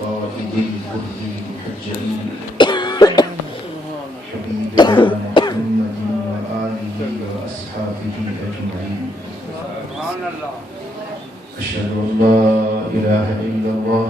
قائد الغر المحجلين حبيبنا محمد وآله وأصحابه أجمعين. أشهد أن لا إله إلا الله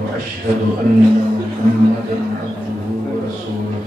وأشهد أن محمدا عبده ورسوله.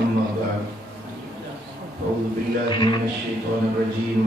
أما بعد، أعوذ بالله من الشيطان الرجيم.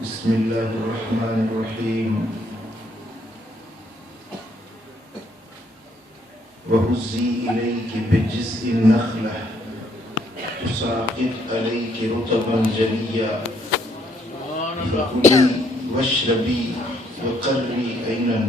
بسم الله الرحمن الرحيم. وهزي إليك بجزء النخلة تساقط عليك رطبا جنيا فكلي واشربي وقري عينا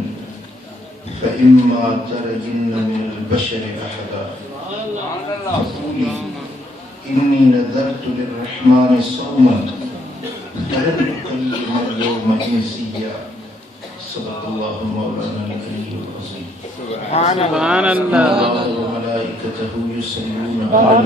فإما ترين من البشر أحدا فقولي إني نذرت للرحمن صوما فلن أكلم اليوم إنسيا. صدق الله مولانا العلي العظيم. سبحان الله. الله وملائكته يصلون على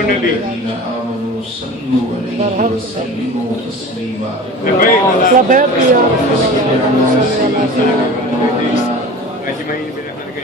الذين آمنوا صلوا عليه وسلموا تسليما.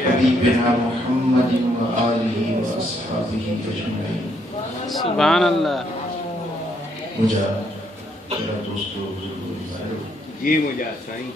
حبيبنا محمد وآله وأصحابه أجمعين. سبحان الله. मुझा मेरा दोस्तों बुजुर्गों भाइयों, जी मुझा साईं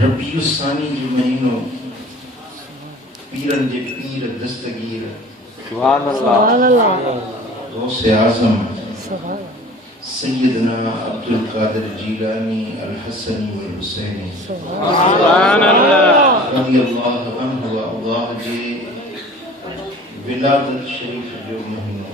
रबीउ सानी जो महीनो पीरन जे पीर दस्तगीर सुभान अल्लाह गौसे आज़म सैयदना अब्दुल कादिर जीलानी अल हसनी वल हुसैनी सुभान अल्लाह रज़ियल्लाहु अन्हु व अल्लाह जे विलादत शरीफ जो महीनो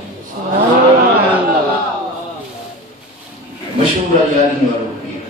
मशहूर यानी वालो पीर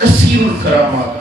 कसीरुल करामात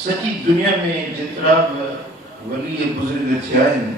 सची दुनिया में जितना वली बुजुर्ग थिया आहिनि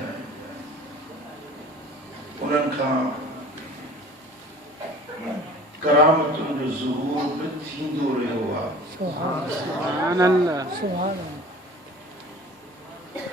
उन्हनि खां करामतुनि जो ज़ुहूर बि थींदो रहियो आहे। सुभान अल्लाह।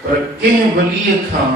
पर कंहिं वलीअ खां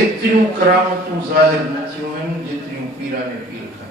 एतिरियूं करामतूं ज़ाहिर न थियूं आहिनि जेतिरियूं पीराने पीर खां।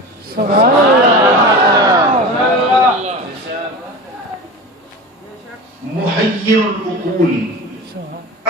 मुहय्यिरुल उकूल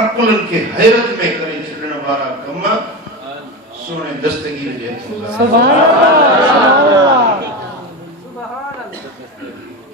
अक़ुलनि खे हैरत में करे छॾण वारा कम सोने दस्तगीर जे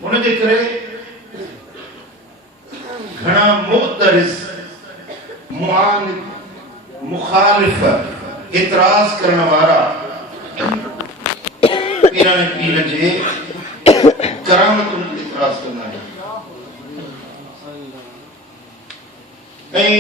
हुनजे करे घणा मुअतरिज़ मुखालिफ इतराज़ करण वारा पीराने पीर जे करामतुनि ते इतराज़ कंदा आहिनि ऐं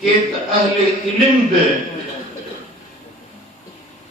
के त अहले इल्म बि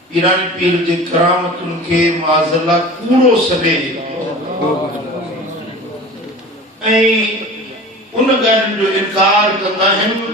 पीराने पीर जे करामतुनि खे माज़अल्लाह कूड़ो सॾे ऐं उन ॻाल्हियुनि जो इनकार कंदा आहिनि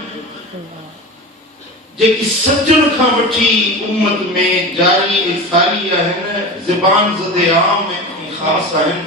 जेकी सदियुनि खां वठी उम्मत में जारी ऐं सारी आहिनि, ज़बान ज़दे आम ऐं ख़ास आहिनि,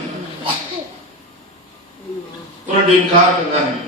उन जो इनकार कंदा आहिनि।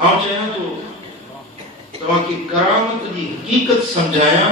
आउं चाहियां थो तव्हांखे करामत जी हक़ीक़त सम्झायां।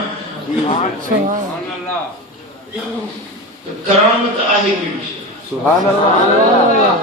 करामत आहे कहिड़ी शइ? सुभान अल्लाह।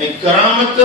ऐं करामत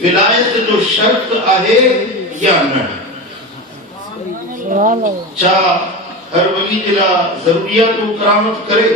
विलायत जो शर्त आहे या न? छा हर वली जे लाइ ज़रूरी आहे तो करामत करे?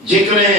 जेकॾहिं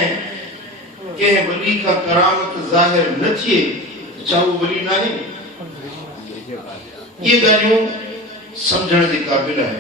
कंहिं वली खां करामत ज़ाहिर न थिए छा उहो वली न आहे? इहे ॻाल्हियूं समझण जे क़ाबिल आहे।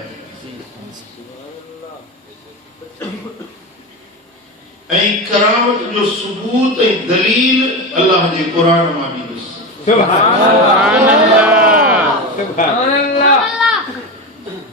ऐं करामत जो सबूत ऐं दलील अल्लाह जे क़ुर मां ॾींदुसि। सुभान अल्लाह। सुभान अल्लाह।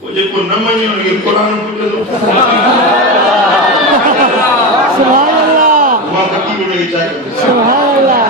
वो जेको न मञे उनखे क़ुर पुछंदो। सुभान अल्लाह। मां कटी उनखे छा कंदुसि? सुभान अल्लाह।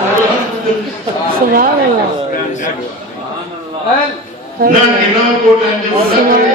सुभान अल्लाह। न गिनो कोटन जो न करे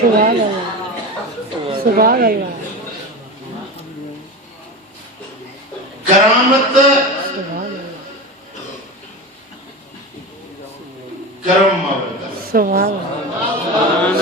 सुभान अल्लाह सुभान अल्लाह करामत सुभान अल्लाह करम मावता सुभान अल्लाह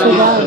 सुभान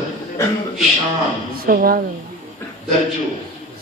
शान सुभान अल्लाह दर्जो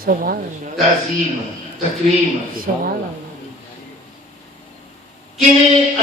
सुभान अल्लाह ताजीम तकरीम सुभान अल्लाह के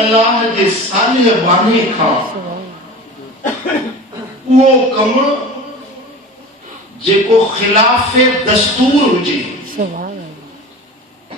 अल्लाह जे सालिह बाने खां वो कम जेको खिलाफे दस्तूर हुजे सुभान अल्लाह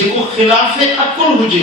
जेको खिलाफे अकुल हुजे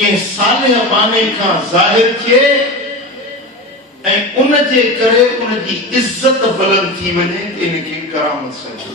के सालिह बाने खां ज़ाहिर थिए ऐ उन जे करे उन जी इज्जत बुलंद थी वने इनके करामत समझो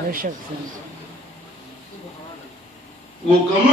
बेशक वो कम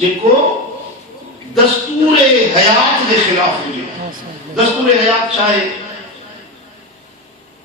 जेको दस्तूर हयात के खिलाफ हुजे दस्तूर हयात चाहे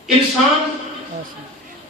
इंसान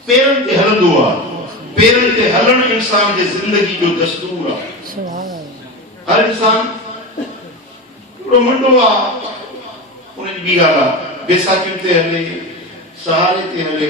पेरन ते हलंदो आहे पेरन ते हलण इंसान जे जिंदगी जो दस्तूर आहे सुभान अल्लाह हर इंसान थोड़ो मंडो आहे उन जी ॿी ॻाल्हि आहे बेसाखियुनि ते हले सहारे ते हले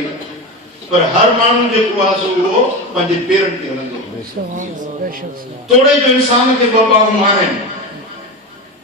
पर हर माण्हू जेको आहे सो उहो पंहिंजे पेरनि ते हलंदो सुभान अल्लाह बेशक तोड़े जो इंसान खे ॿ ॿाहूं आहिनि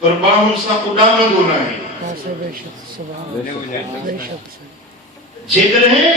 पर ॿाहुनि सां उॾामंदो न आहे बेशक सुभान अल्लाह बेशक जेकॾहिं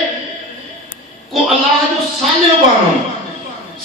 को अल्लाह जो सालिह बानो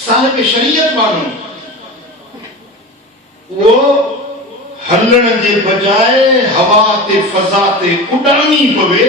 साहिब शरीयत बानो वो हलण जे बजाय हवा ते फज़ा ते उॾामी पवे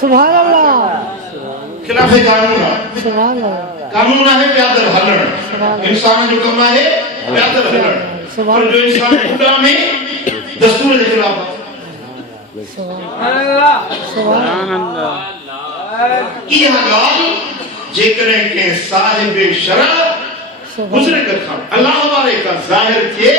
सुभान अल्लाह खिलाफ़े कानून आहे सुभान अल्लाह कानून आहे प्यादल हलण इंसान जो कम आहे प्यादल हलण पर जो इंसान उॾामे दस्तूर जे खिलाफ आहे सुभान अल्लाह सुभान अल्लाह इहा ॻाल्हि जेकॾहिं कंहिं साहिब शरअ बुज़ुर्ग खां अल्लाह वारे खां ज़ाहिर थिए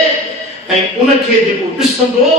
ऐं उनखे जेको ॾिसंदो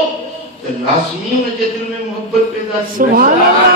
त लाज़मी उन जे दिलि में मोहबत पैदा थी सुभान अल्लाह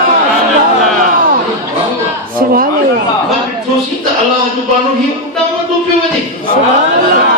सुभान अल्लाह ॾिठोसीं त अल्लाह जो बानो हीअ उॾामंदो पियो वञे सुभान अल्लाह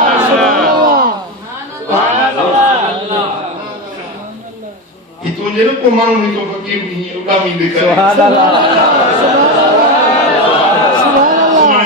ही तुंहिंजे न को माण्हू हिकु फ़क़ीर हीअं उॾामींदे करे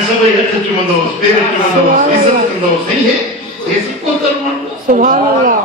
सभई हथ चुमंदोसि पेर चुमंदोसि इज़त कंदोसि हे सिको तर माण्हू सुभान अल्लाह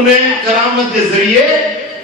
उन करामत जे ज़रिए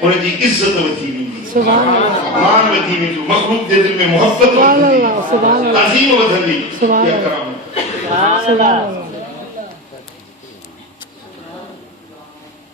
उन जी इज़त वधी वेंदी सुभान अल्लाह मान वधी वेंदो मख़लूक जे दिलि में मोहब्बत सुभान वधंदी अल्लाह सुभान अल्लाह ताज़ीम वधंदी सुभान इहा अल्लाह करामत सुभान अल्लाह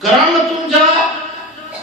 करामतुनि जा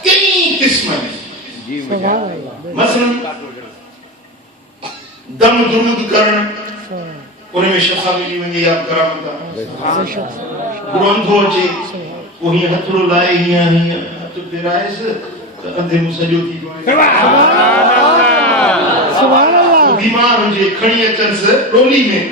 कई क़िस्म आहिनि सुभान अल्लाह मसलन दम दुरूद करण सुभान उन में शफ़ा मिली वञे या करामत आहे बेशक हिकिड़ो अंधो अचे वो हीअं हथड़ो लाए हीअं हथ फेराएसि त अंधे में सॼो थी पवे सुभान अल्लाह बीमार हुजे खणी अचनिसि डोली में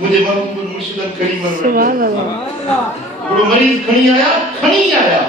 मुंहिंजे मुर्शिदनि खणी सुभान अल्लाह हिकिड़ो मरीज़ खणी आया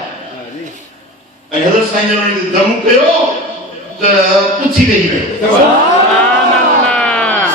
ऐं हज़रत साईं जन ने दम कयो त उथी वेही वियो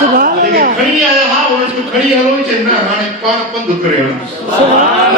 सुभान जेके अल्लाह खणी आया हा उन्हनि खे खणी हलो चए न हाणे पाण पंधु करे हलूं सुभान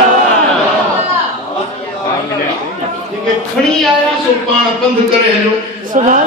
जेके खणी आया सो पाण पंधु करे हलो सुभान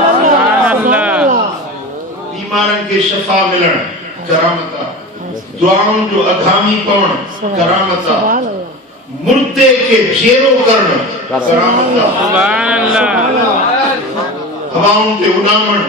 अल्लाह बीमारनि खे शफ़ा मिलण करामत आहे दुआउनि जो अघामी पवण करामत आहे सुभान अल्लाह मुर्दे के जेरो करण करामत आहे सुभान अल्लाह हवाउनि ते उॾामण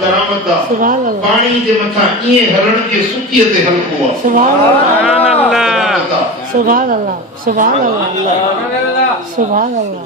करामत आहे सुभान अल्लाह पाणी जे मथां ईअं हलण जे सुकीअ ते हलको आहे सुभान अल्लाह करामत आहे सुभान अल्लाह सुभान अल्लाह सुभान अल्लाह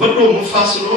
वॾो मुफ़ासिलो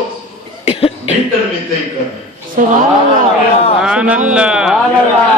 मिंटनि में तय करणु सुभान अल्लाह सुभान अल्लाह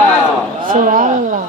सुभान अल्लाह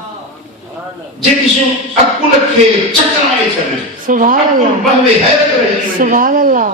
जेकी शयूं अकुल खे चकराए छॾे सुभान अल्लाह बहवे हैरत रही वञे सुभान अल्लाह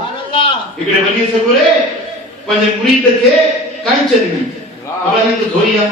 हिकिड़े वॾे सॻुरे पंहिंजे मुरीद खे कांच ॾिनी बाबा हीअ त धोई आहे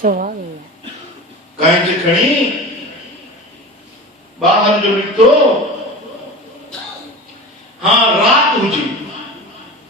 सुभान अल्लाह कांच खणी ॿाहिरि जो निकितो हाँ रात हुजे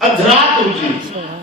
अधरात हुजे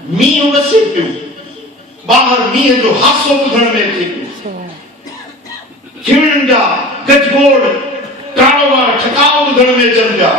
मींहुं वसे पियो ॿाहिरि मींहं जो हासो ॿुधण में अचे पियो खिमड़ियुनि जा गजगोड़ टाड़ो वारा ठकाव ॿुधण में अचनि पिया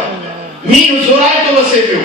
मींहुं ज़ोराए थो वसे पियो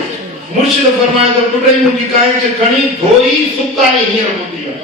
मुर्शिद फरमाए थो पुट मुंहिंजी कांच खणी धोई सुकाए हींअर हूंदी आहे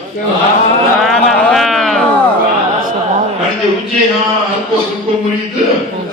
हाणे जे हुजे हा हल्को फुल्को मुरीद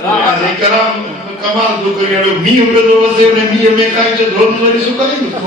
हाणे कराम कमाल थो करे अहिड़ो मींहुं पियो थो वसे उन मींहं में कांच धोई वरी सुकाईंदो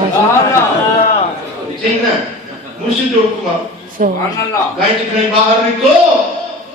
चई न मुर्शिद जो हुकुम आहे कांच खणी ॿाहिरि निकितो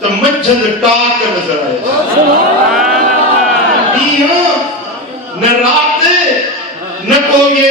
त मंझंदि टाक नज़र आयो ॾींहुं न राति न को ये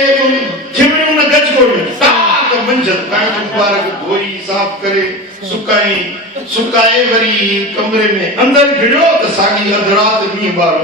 खिमड़ियूं न गजगोड़ियूं टाक मंझंदि कांच मुबारक धोई साफ़ करे सुकाए वरी कमरे में अंदर भिड़ियो त साॻी अधु राति मींहुं ॿार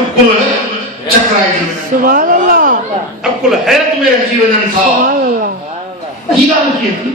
अब्दुल चकराए सुभान अल्लाह अब्दुल हैरत में रहिजी वञनि था ही ॻाल्हि कीअं थी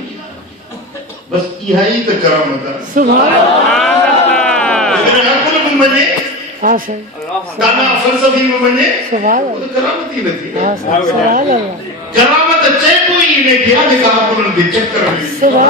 बस इहा ई त करामत आहे सुभान अल्लाह अब्दुल बि मञे हां सही दाना फलसफी में मञे सुभान अल्लाह करामत ई नथी सुभान अल्लाह करामत चइबो ई ने किया जेका अब्दुल जे चक्कर में सुभान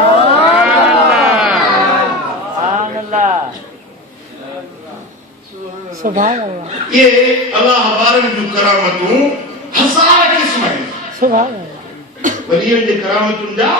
अल्लाह सुभान अल्लाह ये अल्लाह बारन जो करामतूं हजार किस्म है सुभान अल्लाह वलियन जे करामतुन जा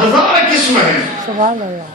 हजार किस्म है सुभान अल्लाह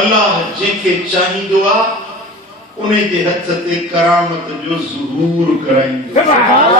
अल्लाह जेके चाहींदो आ उन्हें जे हथ ते करामत जो ज़हूर कराईंदो सुभान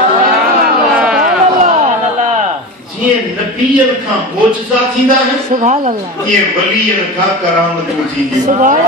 अल्लाह जे नबियन का मोजज़ा थींदा है सुभान अल्लाह ये वलियन का करामत थींदी सुभान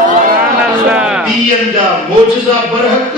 अल्लाह नबियन जा मोजज़ा बरहक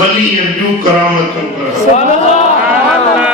वलियन जो करामत बरहक सुभान अल्लाह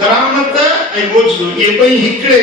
करामत ऐं मोजज़ो ये ॿई हिकिड़े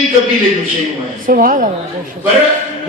ई कबीले जूं शयूं आहिनि सुभान अल्लाह पर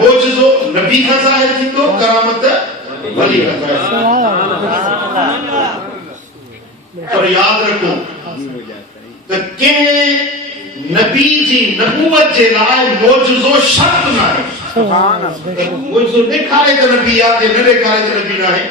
मोजज़ो नबी खां ज़ाहिर थींदो करामत वली खां ज़ाहिर सुभान अल्लाह पर याद रखो त कंहिं नबी जी नबूवत जे लाइ मोजज़ो शर्त न आहे सुभान अल्लाह मोजज़ो ॾेखारे त नबी आहे न ॾेखारे त नबी न आहे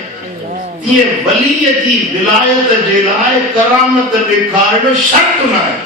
तीअं वलीअ जी विलायत जे लाइ करामत ॾेखारणु शर्त न आहे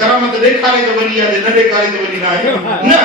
करामत ॾेखारे त वली आहे न ॾेखारे त वली न आहे न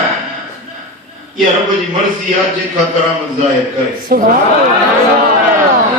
ये रब जी मर्ज़ी आहे जेका करामत ज़ाहिर करे सुभान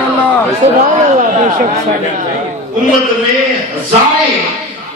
अल्लाह सुभान अल्लाह बेशक उम्मत में हज़ारे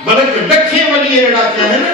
बल्कि लखे वली अहिड़ा थिया आहिनि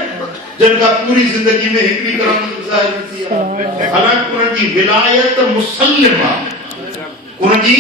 जिन का पूरी जिंदगी में हिकिड़ी करामत ज़ाहिर थी आहे हालांकि उन जी विलायत मुसल्लिम आहे उन जी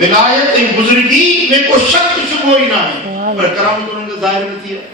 विलायत ऐं बुज़ुर्गी में को शक शुबो ई न आहे पर करामत उन्हनि खे ज़ाहिर न थी आहे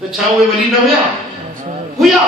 तो छा उहे वली न हुया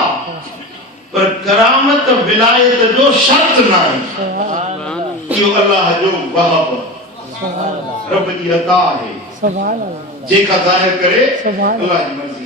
पर करामत विलायत जो शर्त न आहे इहो अल्लाह जो वहाब रब जी अता आहे सुभान अल्लाह जेका ज़ाहिर करे अल्लाह जी मर्ज़ी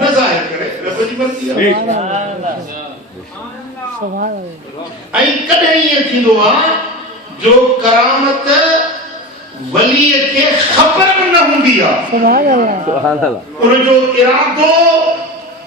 न ज़ाहिर करे रब जी मर्ज़ी आहे सुभान अल्लाह ऐं कॾहिं ईअं थींदो आहे जो करामत वली के खबर न हुंदी आ सुभान अल्लाह उन जो इरादो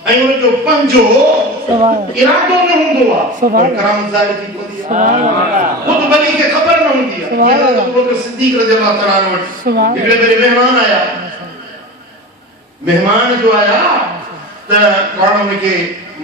ऐं उन जो पंजो इरादो न हुंदो आ पर करामत ज़ाहिर थी पवंदी आ खुद वली के खबर न हुंदी आ अबू बकर सिद्दीक रज़ियल्लाहु तआला अन्हु हिकिड़े भेरे मेहमान जो आया त पाण उनखे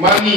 मानी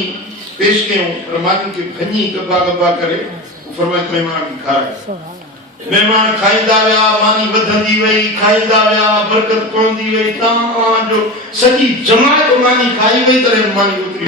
पेश कयूं पर मानी खे खणी गब्बा गब्बा करे फरमाए मेहमान खाए मेहमान खाईंदा विया मानी वधंदी वई खाईंदा विया बरकत पवंदी वई तमाम जो सॼी जमात मानी खाई वई तॾहिं मानी उतरी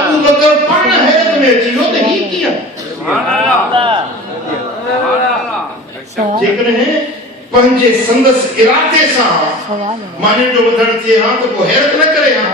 अबू बकर पाण हैरत में अची वियो त ही कीअं जेकॾहिं पंहिंजे संदस इरादे सां मानी जो वधण थिए हा त पोइ हैरत न करे हा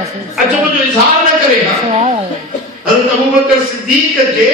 अजब जो इज़हार न करे हा हज़रत अबू बकर सिद्दीक जे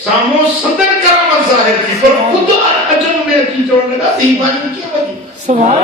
सामो संदन करामत ज़ाहिर थी पर खुद अजब में अची चवण लगा त ही मानी कीअं वधी सुभान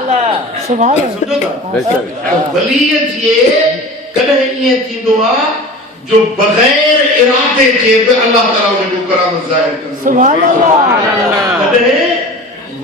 अल्लाह सुभान अल्लाह वली जे कॾहिं ईअं थींदो आहे जो बग़ैर इरादे जे बि अल्लाह ताला उन जो करामत ज़ाहिर कंदो सुभान अल्लाह कॾहिं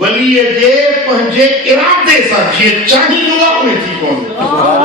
वलीअ जे पंहिंजे इरादे सां जीअं चाहींदो आहे उहे थी पवंदो सुभान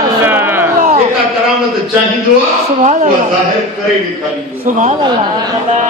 अल्लाह जेका करामत चाहींदो आहे सुभान उहा अल्लाह ज़ाहिर करे ॾेखारींदो आहे। सुभान अल्लाह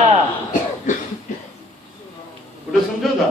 बुढो सम्झो था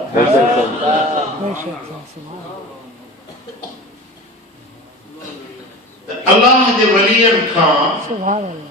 त अल्लाह जे वलीअनि खां सुभान अल्लाह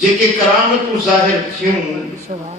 जेके करामतूं ज़ाहिर थियूं सुभान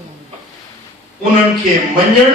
उन्हनि खे मञण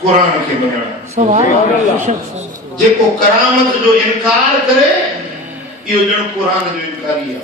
क़ुर खे मञण सुभान अल्लाह जेको करामत जो इनकार करे इहो ॼण क़ुर जो इनकारी आहे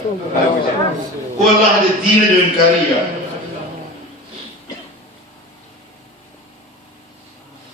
को अल्लाह जे दीन जो इनकारी आहे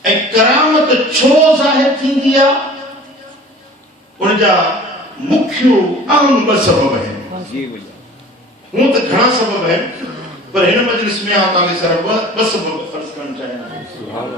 ऐं करामत छो ज़ाहिर थींदी आहे उन जा मुख्य अहम ॿ सबब आहिनि जी भैया हूं त घणा सबब आहिनि पर हिन मजलिस में आउं तव्हांखे सिर्फ़ ॿ सबब अर्ज़ करणु चाहियां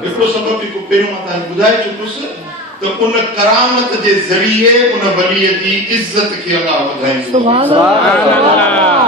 हिकिड़ो सबब जेको पहिरियों मां तव्हांखे ॿुधाए चुकुसि त उन करामत जे ज़रिए उन वलीअ जी इज़त खे अल्लाह वधाईंदो सुभान अल्लाह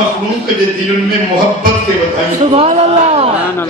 मखलूक जे दिलनि में मोहब्बत खे वधाईंदो सुभान अल्लाह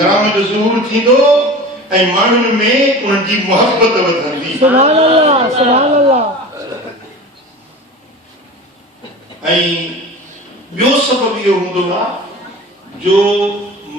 करामत जो ज़हूर थींदो ऐं माण्हुनि में उन जी मोहब्बत वधंदी सुभान अल्लाह सुभान अल्लाह ऐं ॿियो सबब इहो हूंदो आहे जो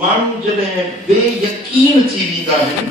माण्हू जॾहिं बेयकीन थी वेंदा आहिनि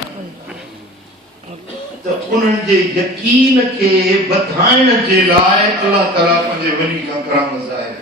त उन्हनि जे यकीन खे वधाइण जे लाइ अल्लाह ताला पंहिंजे वली खां करामत ज़ाहिर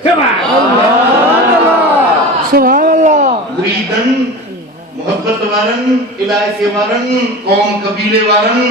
सुभान अल्लाह मुरीदन मोहब्बत वारनि इलाइक़े वारनि क़ौम कबीले वारनि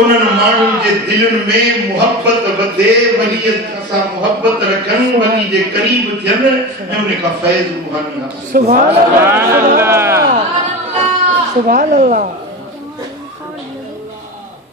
उन्हनि माण्हुनि जे दिलनि में मोहब्बत वधे वलीअ सां मोहब्बत रखनि वली जे क़रीब थियनि ऐं उन खां फैज़ रूहानी हासिल सुभान अल्लाह सुभान अल्लाह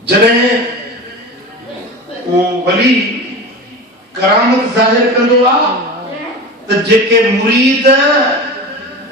जॾहिं वो वली करामत ज़ाहिर कंदो आहे त जेके मुरीद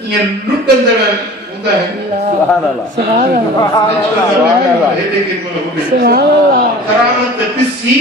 ईअं लुटंदड़ हूंदा आहिनि सुभान अल्लाह सुभान अल्लाह हेॾे केॾीमहिल होॾे सुभान अल्लाह करामत ॾिसी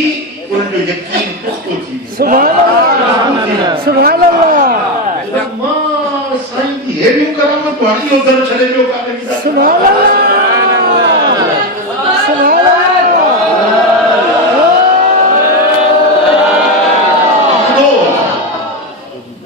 उन्हनि जो यकीन पुख़्तो थी वेंदो सुभान अल्लाह सुभान अल्लाह मां साईं जी हेॾियूं करामतूं हाणे इहो दर छॾे पियो कान्हे सुभान अल्लाह सुभान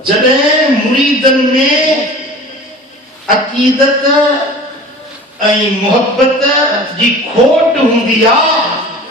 जॾहिं मुरीदनि में अक़ीदत ऐं मोहब्बत जी खोट हूंदी आहे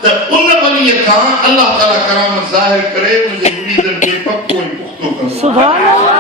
त उन वलीअ खां अल्लाह ताला करामत ज़ाहिर करे उनजे मुरीदनि खे पको ऐं पुख़्तो कंदो सुभान अल्लाह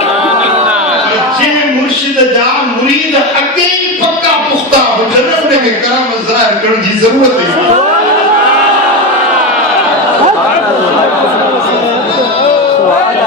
जंहिं मुर्शिद जा मुरीद अॻे ई पका पुख़्ता हुजनि उनखे करामत ज़ाहिर करण जी ज़रूरत ई सुभान अल्लाह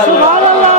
सुभान अल्लाह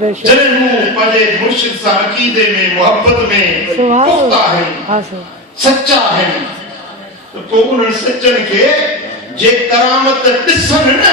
जॾहिं हू पंहिंजे मुर्शिद सां अक़ीदे में मोहब्बत में पुख़्ता आहिनि सच्चा आहिनि त पोइ उन्हनि सचनि खे जे करामत ॾिसनि न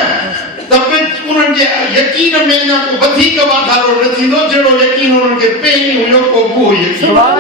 त बि उन्हनि जे यकीन में अञा को वधीक वाधारो न थींदो जहिड़ो यकीन उन्हनि खे पहिरीं हुयो को उहो यकीन सुभान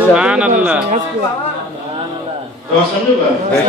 सुभान अल्लाह तव्हां सम्झो अल्लाह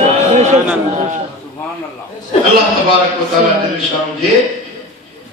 अल्लाह तबारक व तआला जे शान जे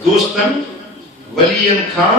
दोस्तनि वलियन खां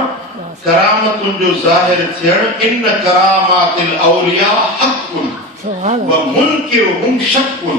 करामतुनि जो ज़ाहिर थियण इन करामातिल औलिया हक़ुन व मुनकिरुहुम शक्कुन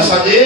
असांजे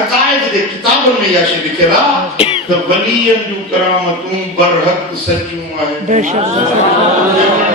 अकाइद जे किताबनि में इहा शइ लिखियलु आहे त वलियन जूं करामतूं बरहक़ सचियूं आहिनि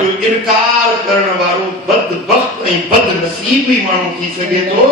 जो इनकार करण वारो बदबख्त ऐं बदनसीब ई माण्हू थी सघे थो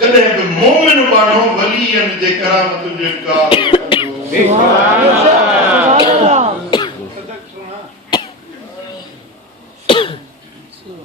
कॾहिं बि मोमिन माण्हू वलियन जे करामतुनि जो इनकार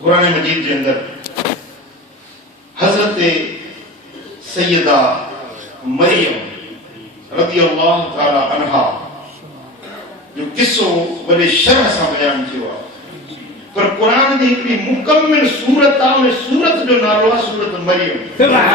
कुरान मजीद जे अंदर हज़रत सैयदा मरियम रज़ियल्लाहु ताला अन्हा जो किस्सो वॾे शरह सां बयान थियो आहे पर कुरान जी हिकिड़ी मुकम्मिल सूरत आहे उन सूरत जो नालो आहे सूरत मरियम सुभान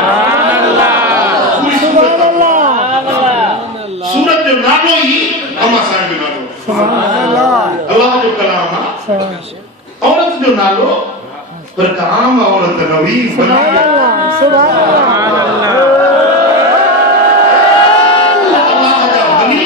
अल्लाह सुभान अल्लाह सूरत जो नालो ई अम्मा साहिब जो नालो सुभान अल्लाह अल्लाह जो कलाम आहे औरत जो नालो पर काम औरत न हुई सुभान अल्लाह सुभान अल्लाह अल्लाह जा वली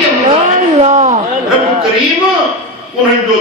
रब करीम उन्हनि जो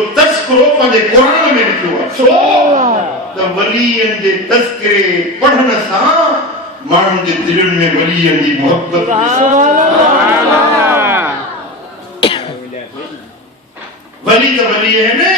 तस्करो पंहिंजे क़ुरान में लिखियो आहे छो त वलीअनि जे तस्करे पढ़ण सां माण्हुनि जे दिलनि में वलीअनि जी मोहबत वली त वली आहिनि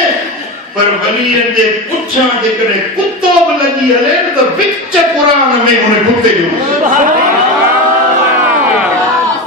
पर वलीअनि जे पुठियां जेकॾहिं कुतो बि लॻी हले त विच क़ुरान में हुन कुते जो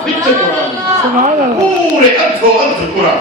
विच क़ुरान पूरे अधो अध क़ुरान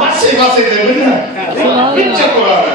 पासे पासे ते वञा विच क़ुरान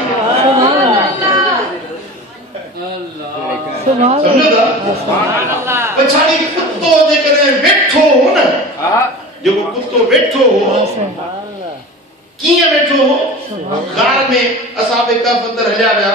समझो था पछाड़ी कुतो जेकॾहिं वेठो हो न जेको कुतो वेठो हो कीअं वेठो हो कार में असाबे कफ अंदर हलिया विया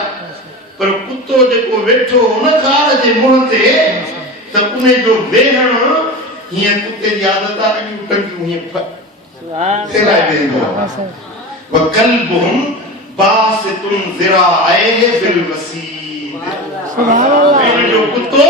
पर कुतो जेको वेठो हो न कार जे मुंहं ते त उन जो वेहण हीअं कुते जी आदत आहे अॻियूं टंगियूं हीअं फैलाए वेंदो वक़ल्बुहुम बासितुन ज़िराअैहि बिल वसीद सुभान जो कुतो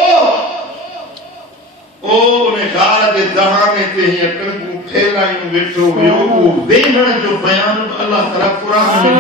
ओ उन गार जे दहाने ते हीअं टंगूं फैलायूं वेठो हुयो उहो वेहण जो बयान अल्लाह ताला क़ुरान में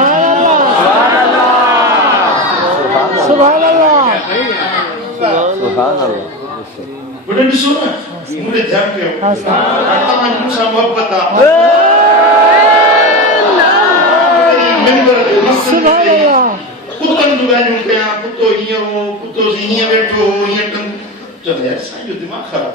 सुभान अल्लाह बुढ़े ॾिसो न मुझे ध्यान कयो तव्हां मूंसां मोहबत आहे कुतनि जूं ॻाल्हियूं कयां कुतो हीअं हो कुतो हीअं वेठो हो हीअं टंगूं चलो यार साईं दिमाग खराब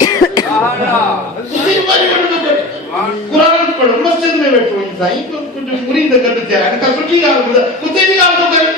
कुते जी ॻाल्हियूं वठो करे क़ुरान पढ़ो मस्जिद में वेठो साईं कुझु मुरीद गॾु थिया हिन खां सुठी ॻाल्हि ॿुधाए कुते जी ॻाल्हि थो करे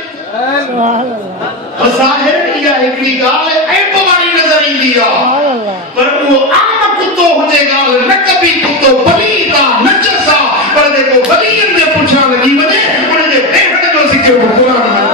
ज़ाहिर इहा हिकिड़ी ॻाल्हि ऐब वारी नज़र ईंदी आहे पर उहो आम कुतो हुजे ॻाल्हि न कबी कुतो पलीत आहे नजस आहे पर जेको वलीअनि जे पुठियां लॻी वञे उन जे वेहण जो ज़िक्र क़ुरान में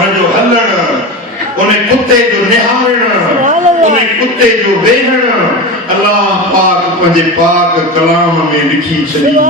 उन जो हलण उन कुते जो निहारण उन कुते जो वेहण अल्लाह पाक पंहिंजे पाक कलाम में लिखी छॾियो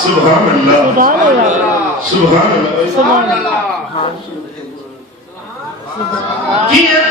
सुभान अल्लाह सुभान अल्लाह कीअं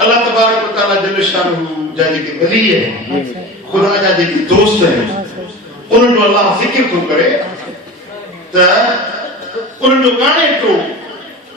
अल्लाह तबारक व तआला जल शानहू जा जेके वली आहिनि खुदा जा जेके दोस्त आहिनि उन्हनि जो अल्लाह ज़िक्र थो करे त उन्हनि जो ॻाणे थो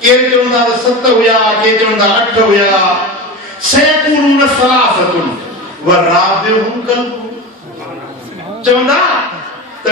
केरु चवंदा त 7 हुया केरु चवंदा 8 हुया सयकूनुन सलासतुन व राबिहुम कल्बुहुम चवंदा त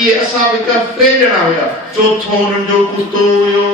ये असाबे का 3 ॼणा हुया चौथो उन्हनि जो कुतो हुयो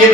ये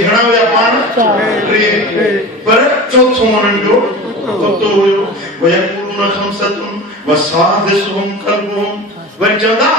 घणा हुया पाण 3 पर चौथो उन्हनि जो कुतो हुयो वयकूनुन खमसतुन व सादिसुहुम कल्बुहुम वरी चवंदा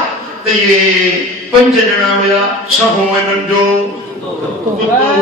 त ये 5 ॼणा हुया छहों इन्हनि जो कुतो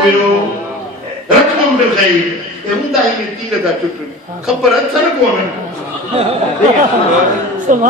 हुयो रकम बिल ग़ैब ये हूंदा ही तीर था चुटनि ख़बर अथन कोन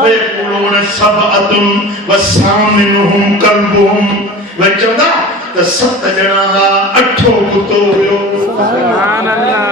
वयकूनुन सबअतुन व सामिनुहुम कल्बुहुम वरी चवंदा त 7 ॼणा हुआ 8 कुतो हुयो सुभान अल्लाह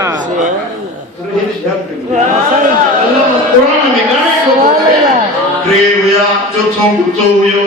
अल्लाह क़ुरान में ॻाणे थो करे 3 हुया चौथो कुतो हुयो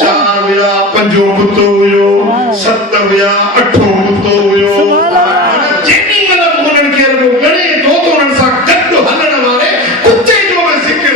4 हुया 5 कुतो हुयो 7 हुया 8 कुतो हुयो जेॾी महिल उन्हनि खे ॻणे थो त उन्हनि सां गॾु हलण वारे कुते जो बि ज़िक्र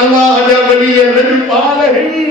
अल्लाह जा वली लॼपाल आहिनि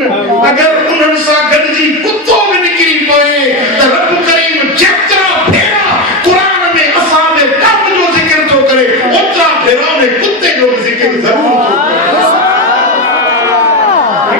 अगरि उन्हनि सां गॾिजी कुतो बि निकिरी पए त रब करीम जेतिरा भेरा क़ुरान में असांजे कम जो ज़िक्र थो करे ओतिरा भेरा में कुते जो बि ज़िक्र ज़रूर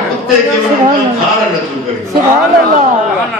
कुते खे उन्हनि खां खार नथो करे सुभान अल्लाह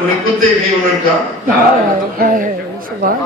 उन कुते खे उन्हनि खां सुभान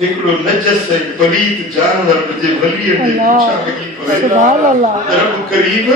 हिकिड़ो नजस पलीत जानवर जे वलीअ जे पुठियां लॻी पए सुभान अल्लाह रब करीम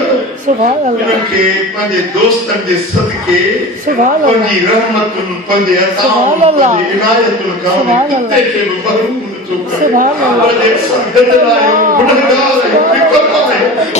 सुभान अल्लाह उन्हनि खे पंहिंजे दोस्तनि जे सदके पंहिंजी रहमतुन पंहिंजे अताउन पंहिंजे इनायतुन खां कुते खे बि महरूम नथो करे सुभान अल्लाह जे सदलायो गुनहगार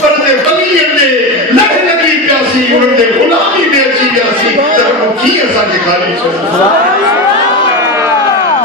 पर जे वलीअ जे लॻी पियासी उन्हनि जे गुलामी में अची वियासीं त रब कीअं असांखे खाली छॾे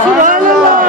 सुभान अल्लाह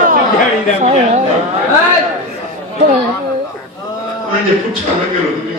उन्हनि जे पुठियां लॻियल हुयूं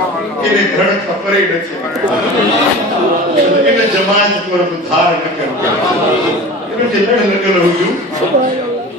इन्हें धड़ का परे न थे इन्हें जमात पर धार न कर इन्हें लड़ लगल हुजूर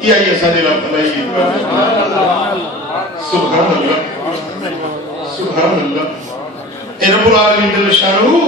ये साजे ला भलाई सुभान अल्लाह सुभान अल्लाह ए रब्बुल आलमीन जल शानहू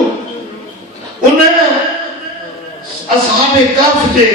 उन असहाबे कफ जे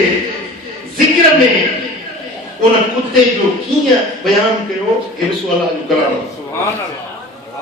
जिक्र में उन कुत्ते जो कीअं बयान कयो हे रसूल अल्लाह जो कलाम सुभान अल्लाह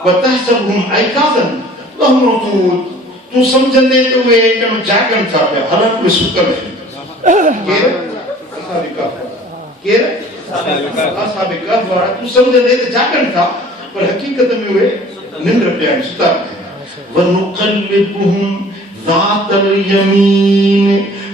वतहसबहुम ऐकाज़न वहुम रुक़ूद तू समझंदे तो वे एकदम जागन था पिया हालांकि सुतल है केर असहाबे कफ केर असहाबे कफ वारा तू समझंदे तो जागन था पर हकीकत में वे निंद्र पिया सुता वनुक़ल्लिबुहुम ज़ातल यमीन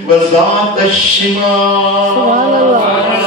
व ज़ातश शिमाल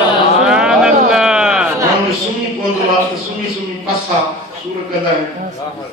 सुभान अल्लाह हम सुनी कोंदो वात सुनी सुनी पासा सूर कंदा है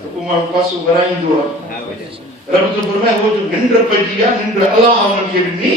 तो मां पासो वराईंदो आहे रब तो फरमाए वो जो निंद्र पइजी आहे निंद्र अल्लाह उनखे ॾिनी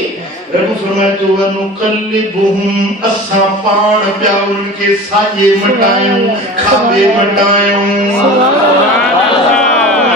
रब फरमाए तो वनुक़ल्लिबुहुम असां पाण पिया उनखे साॼे मटायूं खाॿे मटायूं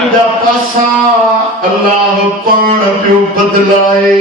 उनजा पासा अल्लाह पाण पियो बदलाए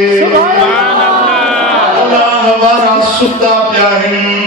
अल्लाह वारा सुता पिया आहिनि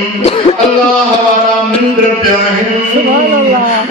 अल्लाह वारा निंद्र पिया आहिनि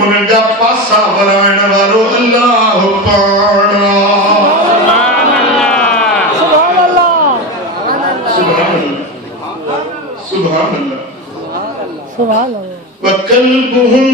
उनजा पासा वराइण वारो अल्लाह पाण सुभान अल्लाह सुभान अल्लाह वकल्बुहुम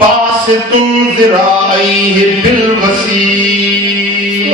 बासितुन ज़िराइहि बिल वसीद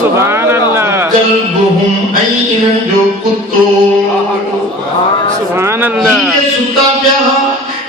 सुभान अल्लाह कल्बुहुम ऐन जो कुत्तो सुभान अल्लाह ये सुता पिया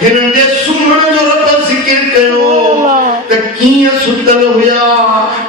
हिननि जे सुम्हण जो रब ज़िक्र कयो त कीअं सुतल हुया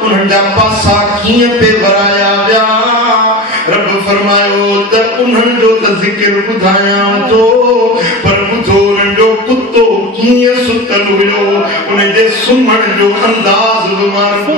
उन्हनि जा पासा कीअं पे वराया विया रब फरमायो त उन्हनि जो त ज़िक्र ॿुधायां थो पर ॿुधो उन्हनि जो कुत्तो कीअं सुतल हुयो उन जे सुम्हण जो अंदाज़ बि माण्हू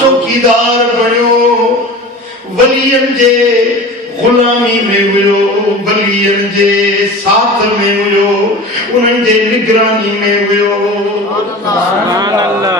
चौकीदार बणियो वलियन जे गुलामी में हुयो वलियन जे साथ में हुयो उन्हनि जे निगरानी में हुयो सुभान अल्लाह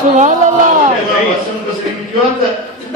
सुभान अल्लाह हसन बसरी जो त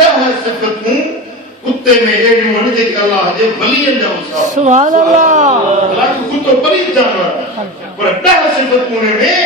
10 सिफ़तूं कुत्ते में एड़ी मन जे अल्लाह जे वलियन जा सुभान अल्लाह अल्लाह को कुत्तो पलीत जानवर पर 10 सिफ़तूं में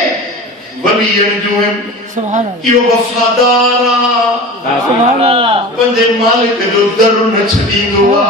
वलियन जो है सुभान अल्लाह यो वफादार सुभान अल्लाह पंजे मालिक जो दर न छडींदो आ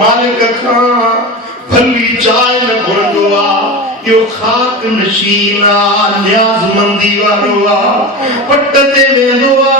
मालिक खां भली चाय न घुरंदो आ यो खाक नशीना न्याज़मंदी वारो आ पट ते वेंदो आ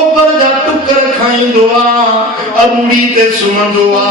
ओपर जा टुकर खाईंदो आ अरूड़ी ते सुमंदो आ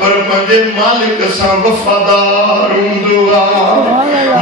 पर पंजे मालिक सां वफादार हूंदो आ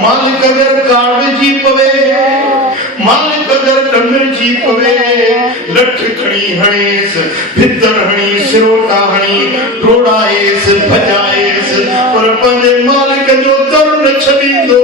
मालिक अगर काड़ जी पवे मालिक अगर डंगर जी पवे लठ खणी हणेस भितर हणी सिरोटा हणी डोड़ाएस भजाएस पर पंजे मालिक जो दर न छडींदो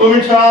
ओ मिठा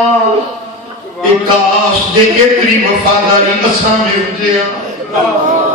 काश जे एतरी वफादारी असां में हुजे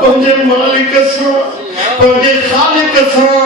पंजे मालिक सां पंजे खालिक सां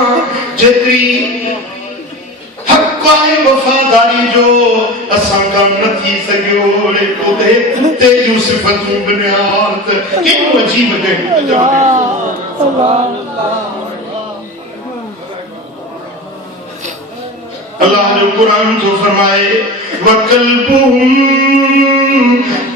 जेतरी हक़ आहे वफादारी जो असां खां न थी सघियो तो कुत्ते जूं सिफ़तूं बियान त केॾो अजीब अल्लाह जो कुरान जो फरमाए वकल्बुहुम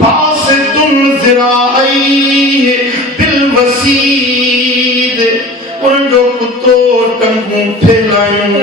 बासितुन ज़िराइहि बिल वसीद उन्हनि जो कुत्तो टंगूं फैलायूं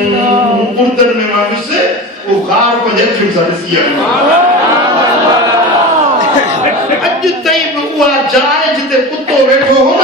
उर्दन में माण्हू से वो गार पर अखियुनि सां ॾिसी आहियो अॼु ताईं बि उहा जाइ जिते कुत्तो वेठो हो न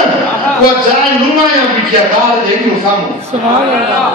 उहा जाइ नुमाया बीठी आहे गार जे अखियूं साम्हूं सुभान अल्लाह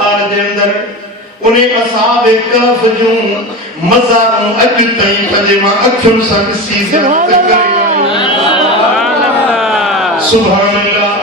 गार जे अंदर उन असहाब कहफ जूं मज़ारूं अॼु ताईं पंहिंजे मां अखियुनि सां ॾिसी सुभान अल्लाह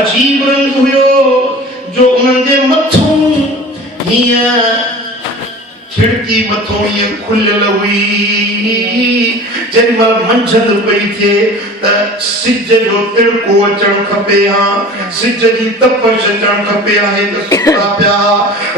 अजीब रंग हुयो जो उन्हनि जे मथूं हीअं छिड़क मथो ये खुलियल हुई जॾहिं महिल मंझंदि पई थिए त सिज जो तिड़को अचणु खपे हा सिज जी तपश अचणु खपे आहे त सुता पिया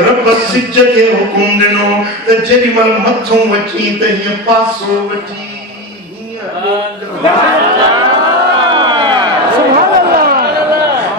रब सिज खे हुकुम ॾिनो त जेॾी महिल मथो अची त हीअं पासो वठी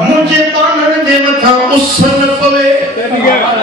मुझे बानर जे मथां उस न पवे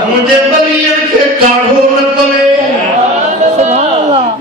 मुझे बलियन खे काढ़ो न पवे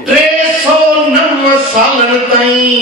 309 सालन ताईं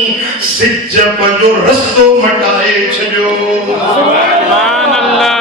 सिज पंहिंजो रस्तो मटाए छॾियो सुभान अल्लाह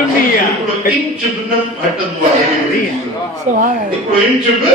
हिकिड़ो इंच बि न हटंदो आहे हिकिड़ो इंच बि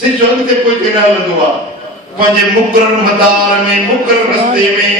सिज अॻिते पोइते न हलंदो आहे पंहिंजे मुक़रर मदार में मुक़रर रस्ते में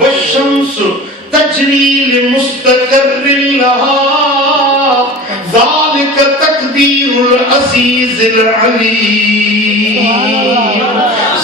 वशम्स तजरी लिमुस्तक़र्रिन लहा ज़ालिक तक़दीरुल अज़ीज़िल अलीम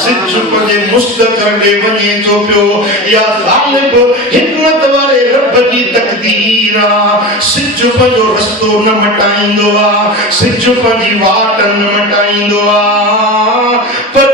सिज पंहिंजे मुस्तक़र ॾे वञे थो पियो या ग़ालिब हिकमत वारे रब जी तक़दीर आहे सिज पंहिंजो रस्तो न मटाईंदो आहे सिज पंहिंजी वाट न मटाईंदो आहे पर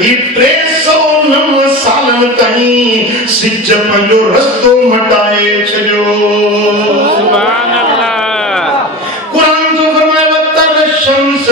ही 309 सालन ताईं सिज पंहिंजो रस्तो मटाए छॾियो सुभान अल्लाह क़ुरान जो फरमायो तल शम्स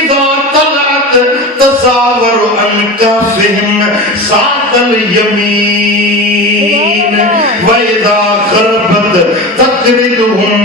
इदा तलअत तज़ावर अन काफ़िहिम ज़ातल यमीन व इदा ग़रबत तक़रिदुहुम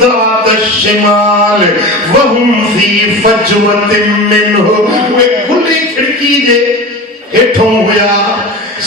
ज़ात शिमाल व हुम फ़ी फजवतिन मिनहु वे खुली खिड़की जे हेठों हुया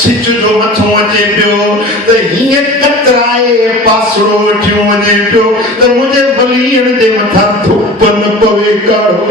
सिज जो मथो अचे पियो त हीअं कतराए पासरो वठियो वञे पियो त मुंहिंजे बलियन जे मथां धुप न पवे काढ़ो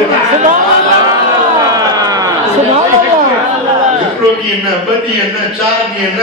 हिकिड़ो ॾींहुं न 2 ॾींहं न 4 ॾींहं न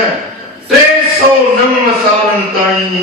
309 सालन ताईं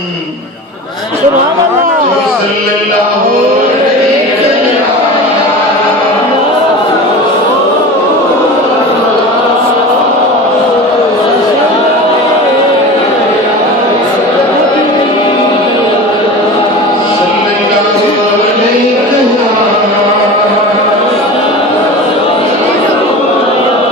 सल्लल्लाहु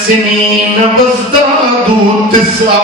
सिनीन वज़दादू तिस्आ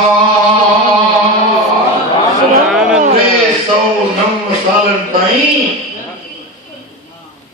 309 सालन ताईं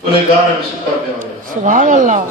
गुनहगार में सुता पिया हुया सुभान अल्लाह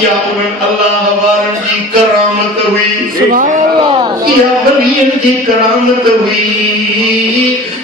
इहा उन्हनि अल्लाह वारनि जी करामत हुई सुभान अल्लाह इहा वलियन जी करामत हुई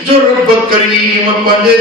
जो रब करीम पंहिंजे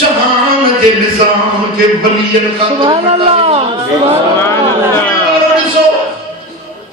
जहान जे निज़ाम खे वलियन खां सुभान अल्लाह सुभान अल्लाह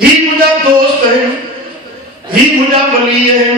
ही मुझा दोस्त हैं ही मुझा वली हैं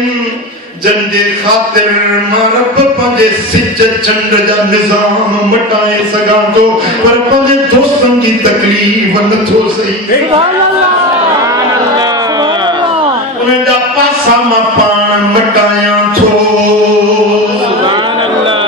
जंदे खातिर मां रब पंहिंजे सिज चंड जा निज़ाम मटाए सघां थो पर पंहिंजे दोस्तनि जी तकलीफ़ नथो सही सुभान अल्लाह उन्हनि जा पासा मां पाण मटायां थो सुभान अल्लाह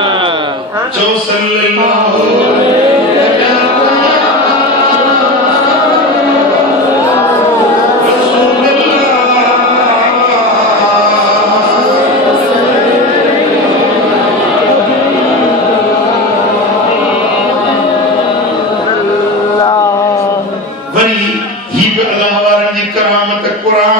जो सल्लल्लाहु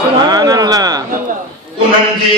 सुभान अल्लाह उन्हनि जे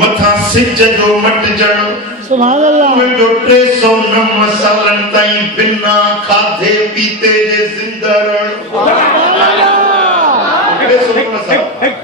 मथां सिज जो मटिजण सुभान अल्लाह जो 309 सालन ताईं बिना खाधे पीते जे ज़िंदा रहण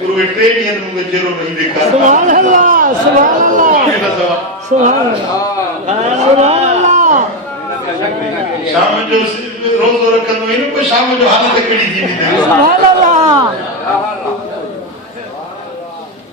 गुरु 3 ॾींहं मूंखे जहिड़ो नहीं ॾेखारियो सुभान अल्लाह सुभान अल्लाह सुभान अल्लाह शाम जो रोज़ो रखंदो आहिनि पोइ शाम जो हालत कहिड़ी थींदी सुभान अल्लाह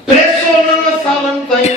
309 सालन ताईं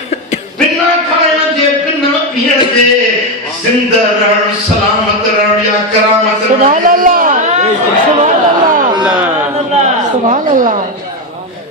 बिना खाइण जे बिना पीअण जे ज़िंदा रहण सलामत रहण या करामत सुभान अल्लाह सुभान अल्लाह सुभान अल्लाह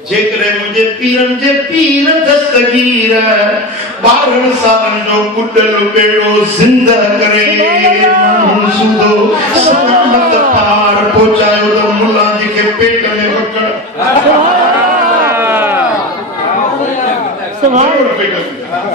जेकरे मुझे पीरन जे पीर दस्तगीर 12 सालन जो कुडल बेड़ो जिंदा करे सुदो सलामत पार पहुंचायो तो मुल्ला जी के पेट में पकड़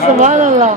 सुभान अल्लाह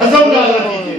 हज़म गाल थी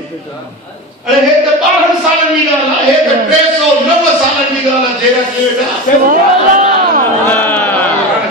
अरे हे त 12 साल जी गाल है हे त 309 साल जी गाल है जेड़ा केड़ा सुभान अल्लाह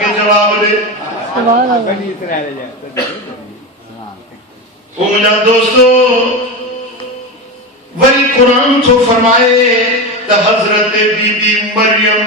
के जवाब दे सुभान अल्लाह ओ मेरा दोस्तों वही कुरान तो फरमाए त हजरत बीबी मरियम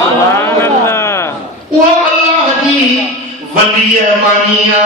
सुभान अल्लाह वो अल्लाह दी वलिया मानिया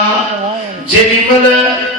जेडी मल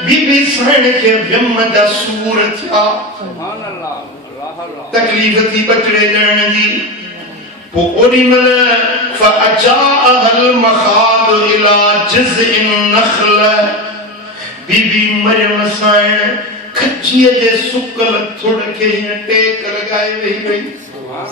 बीबी सण के ब्रह्म दा सूर था सुभान अल्लाह अल्लाह तकलीफ थी बचड़े ॼण जी पो ओडी मल फअजाअल मखाद इला जज़इन नखल बीबी मरियम सण खचिए जे सुकल थोड़ के टेक लगाए वही वही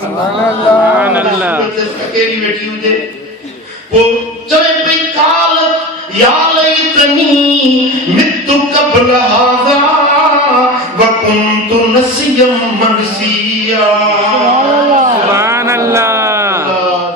सुभान अल्लाह अकेली बैठी हुजे वो चले पे काल या लैतनी मित्तु कब्ल हाज़ा व कुन्तु नसियम मनसिया सुभान अल्लाह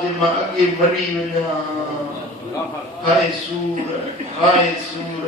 दिमागी मरी वञा हाय सूर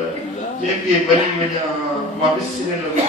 जेके मरी वञा मां विसरे लॻा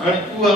हाणे उहा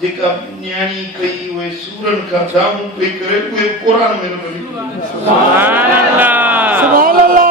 जेका न्याणी कई उहे सूरन खां जामू पई करे उहे क़ुरान में न मिली सुभान अल्लाह सुभान अल्लाह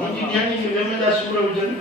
मुंहिंजी न्याणी खे वेमेदा सूर हुजनि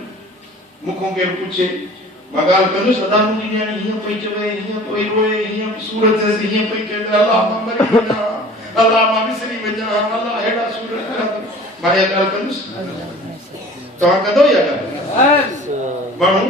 मूंखां केरु पुछे मां ॻाल्हि कंदुसि अदा मुंहिंजी न्याणी हीअं पई चवे हीअं पई रोए हीअं सूर थियसि हीअं पई चवे अलाह मां मरी वञा अलाह मां विसरी वञा अलाह हेॾा सूर मां इहा ॻाल्हि कंदुसि तव्हां कंदो इहा ॻाल्हि माण्हू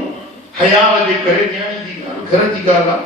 हया जे करे न्याणी जी ॻाल्हि घर जी ॻाल्हि आहे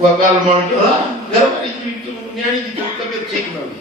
उहा ॻाल्हि माण्हू चवंदा घर वारी जी न्याणी जी तबियत ठीकु न हुई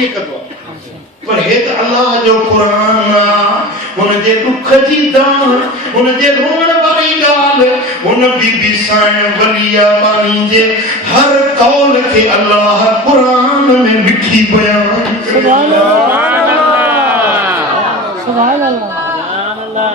ये कदो पर हे त अल्लाह जो कुरान हुन जे दुख जी दान हुन जे रोण वारी ॻाल्हि हुन बीबी साईं वलिया बानी जे हर कौल खे अल्लाह कुरान में लिखी बयान सुभान अल्लाह सुभान अल्लाह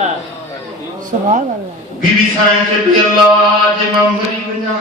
सुभान अल्लाह बीबी साईं खे बि अल्लाह जे मां मरी वञा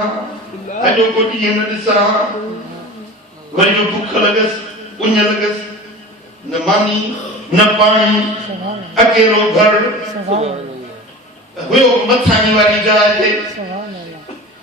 अॼो को ॾींहुं न ॾिसां वरी जो बुख लॻसि उञ लॻसि न मानी न पाणी अकेलो घर हुयो मथाणी वारी जाइ ते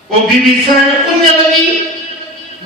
वो बीबी साईं उञ लॻी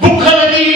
बुख लॻी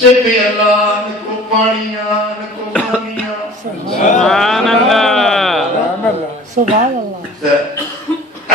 चए पई अल्लाह न को पाणी आ न को मानी आ सुभान अल्लाह सुभान अल्लाह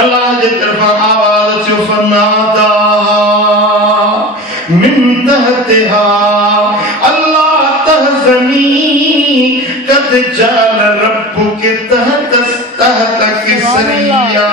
अल्लाह जे तरफां आवाज़ अचो फनादा मिन तहतिहा अल्लाह तहज़नी कद जाल रब्बुके तहतक सरिया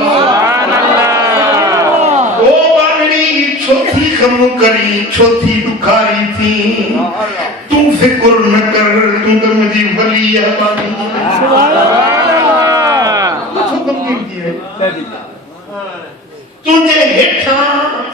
सुभान अल्लाह ओ बांगड़ी छोटी कम करी छोटी दुखारी थी तू फिक्र न कर तू तो मुझी वली है बानी सुभान अल्लाह तुझे हेठा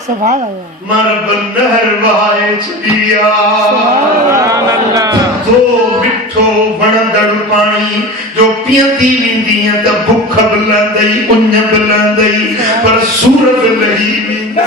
सुभान अल्लाह मरब नहर वहाए छड़िया सुभान अल्लाह तो मिठो वणंदड़ पानी जो पीती वेंदी त भुख बिलंदई उञ बिलंदई पर सूर बिलही वेंदी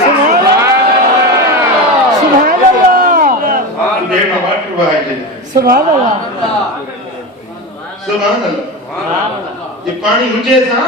सुभान अल्लाह तुझे वाटर वहाए सुभान अल्लाह सुभान अल्लाह ये पानी हुजे था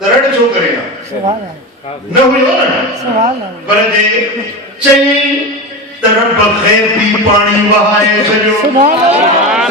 त रड़ छो करे सुभान अल्लाह न हुयो न सुभान अल्लाह पर जे चई तरफ खेपी पानी वहाए छॾियो सुभान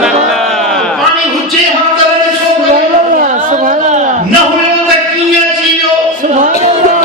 अल्लाह पानी हुजे हा त रड़ छो करे सुभान अल्लाह न हुयो त कीअं अची वियो सुभान अल्लाह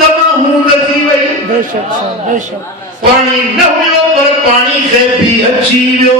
दमा हूंद थी वई बेशक बेशक पानी न हुयो पर पानी खेपी अची वियो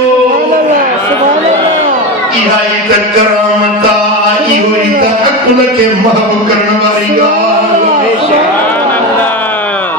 सुभान अल्लाह इहा ई त करामत आहे इहो ई त अकुल खे महब करण वारी ॻाल्हि सुभान अल्लाह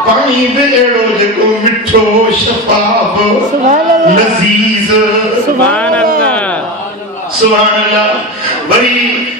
पानी बि अहिड़ो जेको मिठो शफ़ाफ सुभान अल्लाह लज़ीज़ सुभान अल्लाह सुभान अल्लाह वरी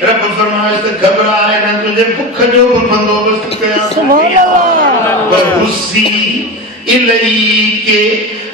रब फरमाए त घबराए न तुझे भुख जो बि बंदोबस्त कयां सुभान अल्लाह वहुसी इलैके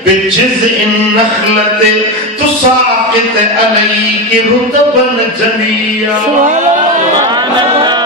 बिजज़इन नखलते तुसाक़ित अलैके रुतबन जनिया सुभान अल्लाह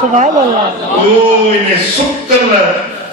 सुभान अल्लाह ओ इन्हें सुकल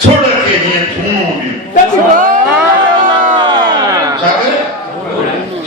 छोड़ के ये थूनो भी जाकर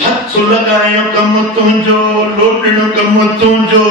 हथ लगायो कम तुझो लोटनो कम तुझो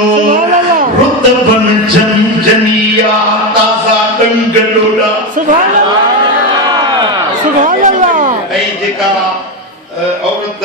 रुतबन जन जनिया ताजा कंगडोड़ा सुभान अल्लाह सुभान अल्लाह ऐं जेका औरत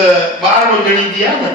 ॿार जणी जी आहे न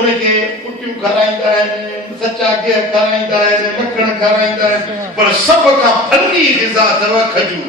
उनखे पुटियूं खाराईंदा आहिनि सचा गिह खाराईंदा आहिनि मखण खाराईंदा आहिनि पर सभ खां भली ग़िज़ा अथव खजूर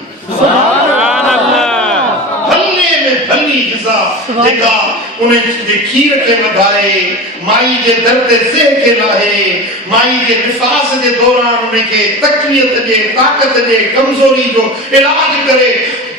भले में भली ग़िज़ा जेका उन जे खीर खे वधाए माई जे दर्द सिह खे लाहे माई जे निफ़ास जे दौरान उनखे तक़वियत जे ताक़त जे कमज़ोरी जो इलाज करे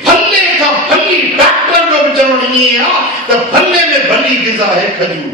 भले खां भली डॉक्टर जो बि चवणु ईअं आहे त भले में भली ग़िज़ा आहे खजूर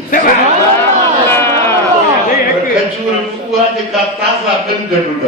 खजूर उहा जेका ताज़ा गंगडुड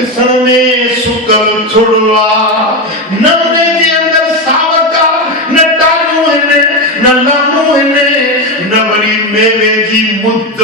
ॾिसण में सुकल थोड़ो आहे न उनजे अंदरि सावक आहे न टाणियूं आहिनि न लाणूं आहिनि न वरी मेवे जी मुद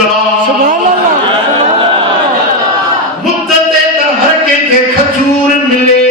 मुद ते त हर कंहिंखे खजूर मिले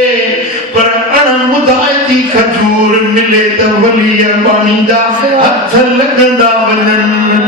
पर अणमुदाइती खजूर मिले त वलीअ पाणी जा हथ लॻंदा वञनि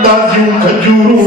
ताज़ियूं खजूरूं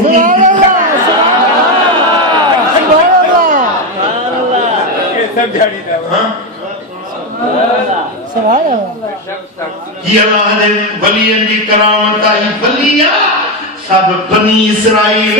वलियन जी करामत आई वलिया सब बनी इस्राइल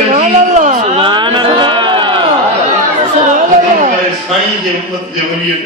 साईं जे उम्मत जे वलियन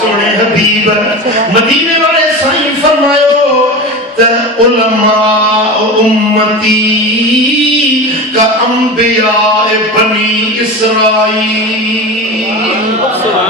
सोने हबीब मदीने वाले साईं फरमायो त उलमा उम्मती का अंबिया बनी इस्राइल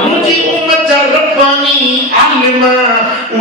मुझी उम्मत जा रब्बानी आलिम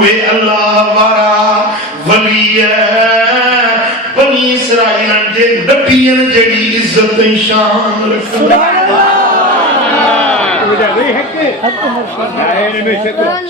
वे अल्लाह वारा वली बनी इस्राइल जे नबियन जड़ी इज्जत ऐं शान रखंदा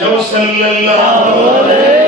जो सल्लल्लाहु अलैहि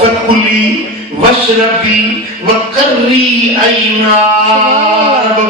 फकुली वशरबी वकर्री ऐना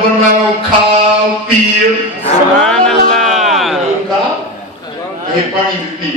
बनाओ खाओ पियो सुभान अल्लाह ये पानी पी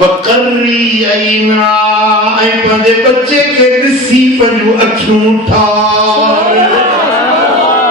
वकर्री ऐना ऐं पंहिंजे बच्चे खे ॾिसी पंहिंजूं अखियूं ठार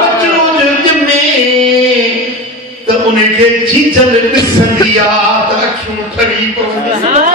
बच्चो जो ॼमे त उनखे चीजल ॾिसंदी आहे त अखियूं ठरी पवंदियूं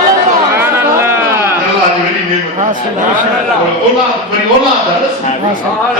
औलाद बड़ी औलाद है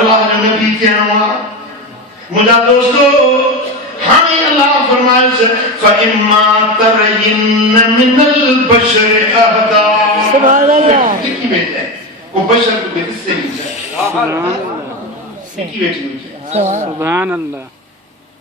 अल्लाह ने नबी कहवा मुझा दोस्तों हां अल्लाह फरमाए फइम्मा तरयिन मिनल बशर अहदा सुभान अल्लाह की बेटा वो बशर को किससे की बेटी सुभान अल्लाह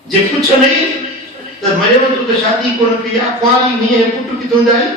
जे कुछ नहीं तो मरियम तो शादी को न किया कुआरी नहीं है पुत्र की तो जाए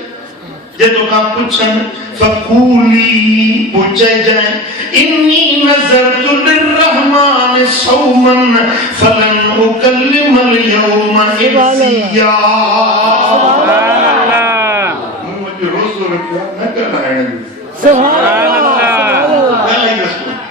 जे तो का पूछन फकूली पूछे जाए इन्नी नज़रतु लिर्रहमान सौमन फलन उकल्लिमल यौम इंसिया सुभान अल्लाह मुझे रोज़ रखा न करना है सुभान अल्लाह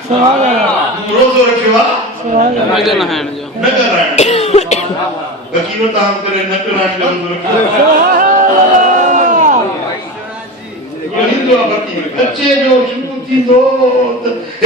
सुभान अल्लाह रोज़ रखवा सुभान अल्लाह न करना है वकीलो ताम करे न करना है बच्चे जो शुरू थी तो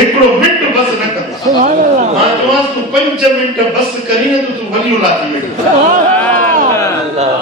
एकड़ो मिनट बस न कर सुभान अल्लाह हां चवास तू 5 मिनट बस करी न तो तू वली लाती है सुभान अल्लाह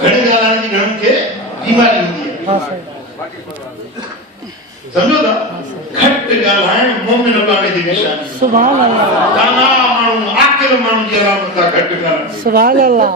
घणे गालान जी घण के बीमारी हुंदी है हां सही समझो था घट गालान मोमिन बाने जी निशानी सुभान अल्लाह दाना मानू आखिर मानू जी अलामत घट गालान सुभान अल्लाह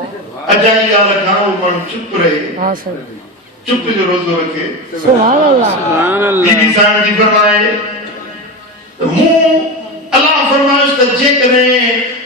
अजाई गाल खाओ मानू चुप रहे हां सही चुप जो रोज़ो रखे सुभान अल्लाह सुभान अल्लाह बीबी साहब जी फरमाए तो अल्लाह फरमाए त जे करे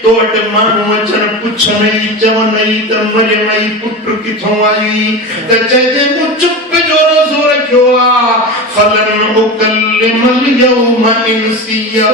तो वट मानू अचन पुछनई चवनई त मरियम ई पुत्र किथों आई त चए जे मु चुप जो रोज़ो रखे लिखियो आहे फलन उकल्लिमल यौम इंसिया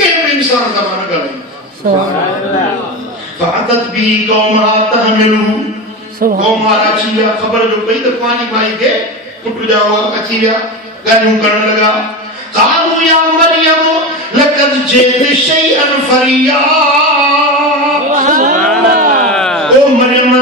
के इंसान का मन करे फातत बी कौम तहमिलु कौम वाला चिया खबर जो कई दफानी भाई के पुट जाओ अचिया गालियों करने लगा कालू या मरियम लकद जेद शैअन फरिया ओ मरियम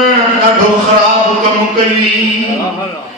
ॾाढो ख़राब कम कई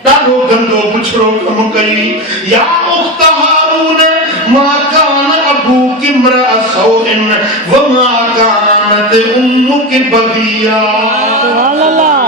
ॾाढो गंदो पुछड़ो कम कई या उख्त हारून मा कान अबूक इम्रा सौइन व मा कानत उम्मुक बगिया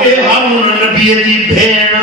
ए हारून नबी जी भेण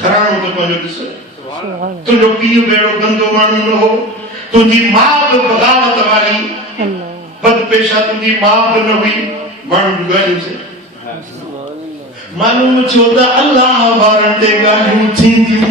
घराणो तो पंहिंजो ॾिस तुझो पीउ बेड़ो गंदो माण्हू न हो तुंहिंजी मां बि बग़ावत वारी बदपेशा तुंहिंजी मां बि न हुई माण्हू ॻाल्हियूं से मालूम थियो त अल्लाह वारनि ते ॻाल्हियूं थींदियूं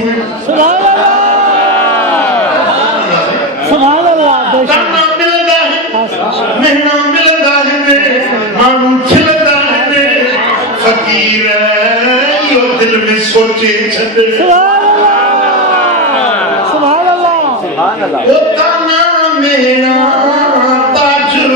ताना मिलंदा आहिनि महना मिलंदा आहिनि माण्हू खिलंदा आहिनि फ़क़ीर इहो दिलि में सोचे छॾ ओ ताना मेरा ताजुर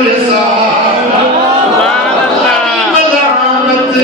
मलामत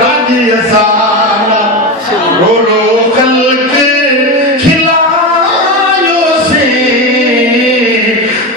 राज असारा रो रो खल्क खिलायो से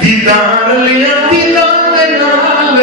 दीदार लिया दीदार नाल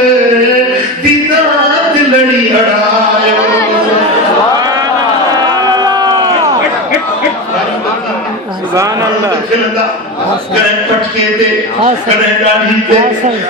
दीदार लड़ी अड़ायो सुभान अल्लाह खिलंदा कॾहिं पटके ते कॾहिं ॾाढ़ी ते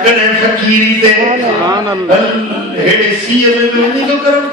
कॾहिं फ़क़ीरी ते सुभान अल्लाह हेड़े सीअ में बि वञी थो करम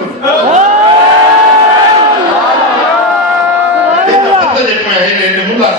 हथ जे पोयां हेॾे मुला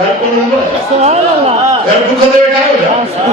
घर कोन हूंदो घर बुख ते वेठा आहियो छा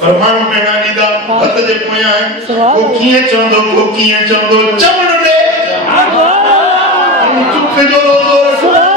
पर माण्हू पहिरां ॾींदा हथ जे पोयां को कीअं चवंदो को कीअं चवंदो चवण ॾे चुप जो रोज़ो रखो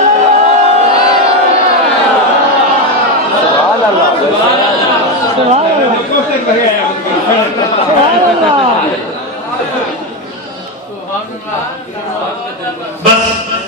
बस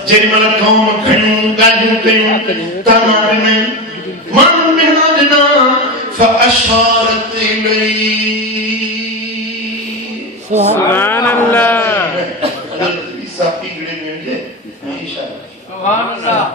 जेॾी महिल क़ौम खणियूं ॻाल्हियूं कयूं ताना ॾिनई माण्हू महना ॾिना फअशारत इलैहि सुभान अल्लाह साफी गड़े में जे इशारा सुभान अल्लाह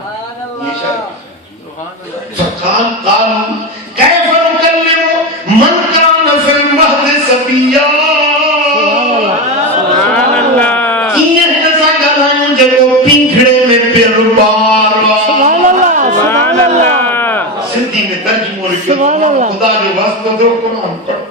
फकाल कालू कैफ नुकल्लिमु मन कान फिल महद सबिया सुभान अल्लाह कीअं हिन सां ॻाल्हायूं जेको पिंजड़े में पियल ॿार सुभान अल्लाह सिंधी में तर्जुमो लिखियो ख़ुदा जो वास्तो दो क़ुरान पढ़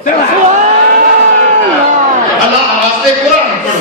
अल्लाह वास्ते क़ुरान पढ़ो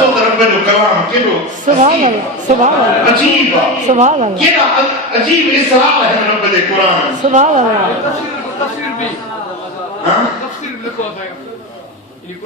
सो रब जो कलाम केॾो अजीब आहे केॾा अजीब इसरार है रब जे क़ुरान तफसीर भी हां तफसीर लिखो है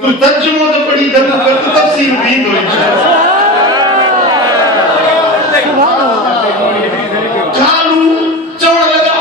तू तर्जुमो तो पढ़ी दर कर तफसीर भी दो कालू चवण लगा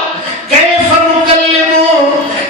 कैफ नुकल्लिमु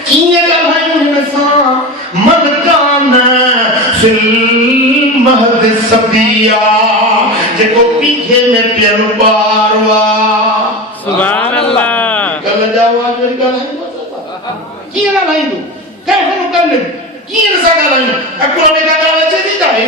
कीअं ॻाल्हायूं हिन सां मन कान फिल महद सबिया जेको पीखे में पियल ॿार हुआ सुभान अल्लाह कल जा आवाज़ वरी ॻाल्हाईंदो कीअं ॻाल्हाईंदो कैफ नुकल्लिमु कीअं सां ॻाल्हायूं अकुल में का ॻाल्हि अचे थी काहे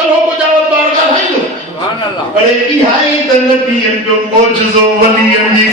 कल्हो को जावत ॿार ॻाल्हाईंदो सुभान अल्लाह पर इहाई त नबीअनि जो मौजज़ो वलीअनि जी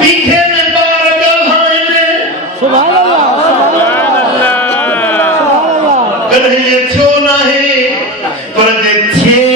पीखे में ॿार ॻाल्हाइनि कॾहिं इहो थियो नाहे पर जे थिए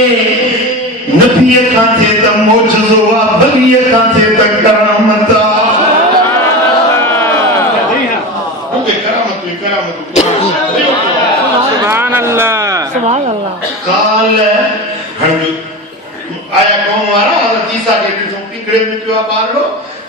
नबीअ खां थिए त मौजज़ो आहे वलीअ खां थिए त करामत आहे सुभान अल्लाह काल आया कौम वारा हज़रत ईसा के ॾिठो पिंगड़े में पियो आहे ॿारड़ो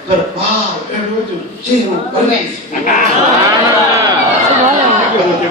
पर ॿार अहिड़ो जो चेहरो अलैहि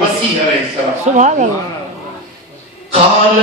मसीह अलैहि काल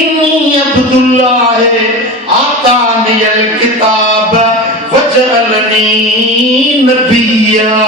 इन्नी अब्दुल्लाह आतानियल किताब वजअलनी नबिया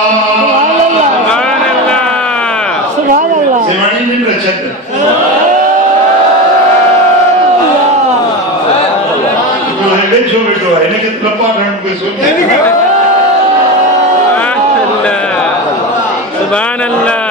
छॾ वेठो वेठो आहे हिनखे लपा खणण कोई सोचे सुभान अल्लाह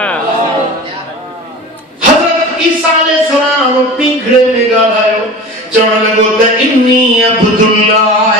हज़रत ईसा अलैहिस्सलाम पिंगड़े में ॻाल्हायो चवण लॻो त इन्नी अब्दुल्लाह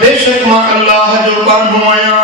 बेशक मां अल्लाह जो बांदो आहियां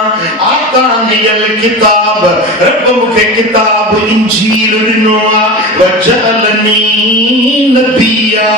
आतानियल किताब रब मूंखे किताब इंजील ॾिनो आहे वजअलनी नबिया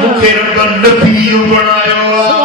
मूंखे रब नबी बणायो आहे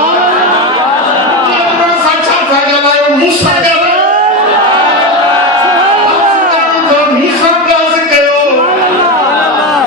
छा था ॻाल्हायो मूंसां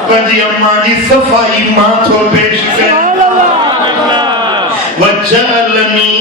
पंहिंजी अम्मा जी सफ़ाई मां थो पेश कयां वजअलनी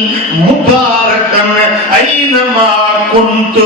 मुबारकन ऐनमा कुंत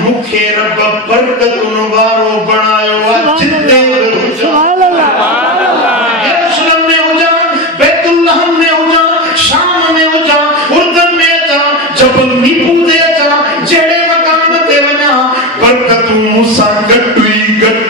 मूंखे रब बरकतुन वारो बणायो आहे जिते यरूशलेम में हुजां बैतुल्लाहम में हुजां शाम में हुजां उर्दन में अचां जबल नीबू ते अचां जहिड़े मकान ते वञां बरकतूं मूंसां गॾु ई गॾु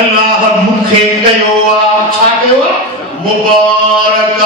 अल्लाह मुखे कयो आहे छा कयो आहे मुबारक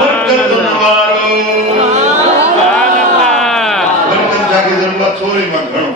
बरकत वारो बरकत जाके ज़रूरत थोड़ी मां घणो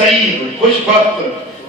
सही खुशबख्त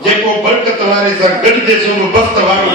जेको बरकत वारे सां गॾिजे सो बख़्त वारो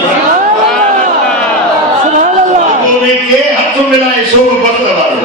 कोने के हथ मिलाए सो बख़्त वारो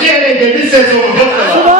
चेहरे के ॾिसे सो बख़्त वारो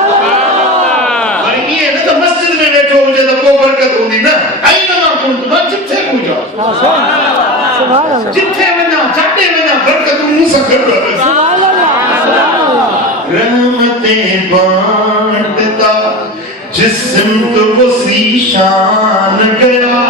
जिथे वञा जाते वञा बरकत मूंसां गॾु रहमतें बांटता जिस्म तो वसी शान गया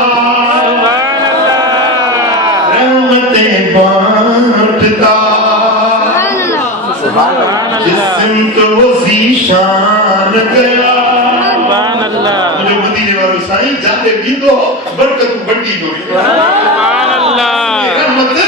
रहमतें बांटता जिस्म तो वसी शान गया साईं जाते दीदो बरकत बंटी दो सुभान अल्लाह रहमत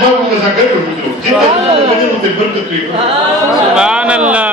मौत सां गॾु हुजो जिते वञो उते बरकत हुई सुभान अल्लाह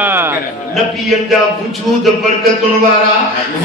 नबियन जा वजूद बरकतुन वारा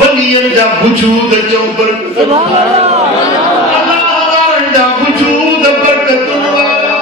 वलियन जा वजूद जो बरकत सुभान अल्लाह अल्लाह वारन जा वजूद बरकतुन वारा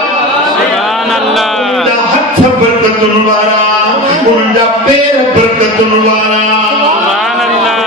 सुभान अल्लाह जा हथ बरकतुन वारा उनजा पैर बरकतुन वारा सुभान अल्लाह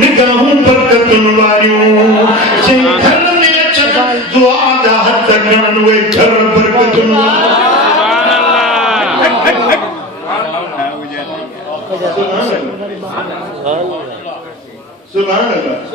निगाहूं बरकतुन वारियूं जे घर में अचन दुआ जा हथ खणन उहे घर बरकतुन सुभान अल्लाह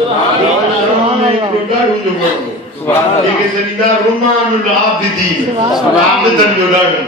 सुभान अल्लाह जेके सनीदा रुमानुल आबिदीन आबिदन जो ॾाढो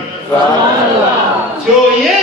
छो ये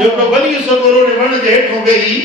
जो वली सगोरो ने वण जे हेठों वेही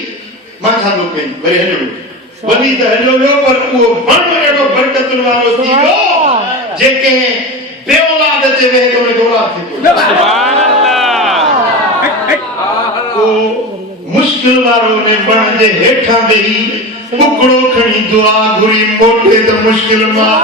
मां छा थो कई वरी हलियो वली त हलियो वियो पर उहो वण अहिड़ो बरकतुन वारो थी वियो जेके बेऔलाद ते वेह तो उनखे औलाद थी सुभान अल्लाह को मुश्किल वारो ने वण जे हेठां वेही टुकड़ो खणी दुआ घुरी मोटे त मुश्किल मां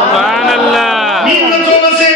सुभान अल्लाह मीन नथो वसे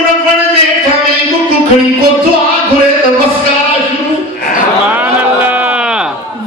उन वण जे हेठां वेही टुकड़ो खणी को दुआ घुरे त वसका शुरू सुभान अल्लाह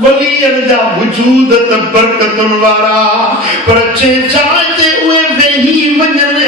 वलियन जा वजूद त बरकतुन वारा पर जे जाइ ते उहे वेही वञन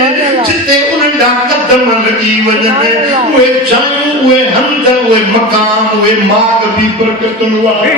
जिते उनजा कदम लॻी वञन उहे जायूं उहे हंध उहे मकाम उहे माग भी बरकतुन वारा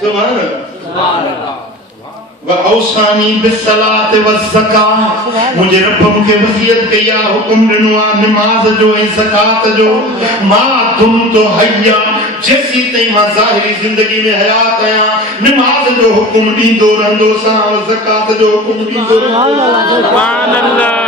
सुभान अल्लाह वऔसानी बिस्सलात वज़कात मुझे रब मुखे वसियत कया हुकुम ॾिनो आहे नमाज जो ऐं ज़कात जो मां तुम तो हया जैसी तई मां ज़ाहिरी जिंदगी में हयात आहियां नमाज जो हुकुम ॾींदो रहंदो सां ज़कात जो हुकुम ॾींदो सुभान अल्लाह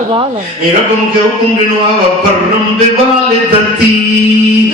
ऐं रब मुखे हुकुम ॾिनो आहे बरम बिवालिदती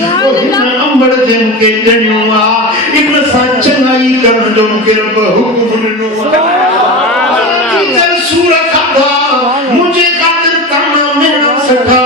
हिन अंबड़ जे मुखे ॾिनो आहे इन सां चङाई करण जो मुखे रब हुकुम ॾिनो आहे सूर खाधा मुझे खातिर तमाम मेहनत सठा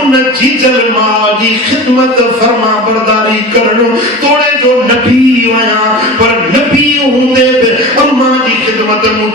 उन जीजल मां जी खिदमत फरमा बरदारी करण तोड़े जो नबी आया पर नबी हूं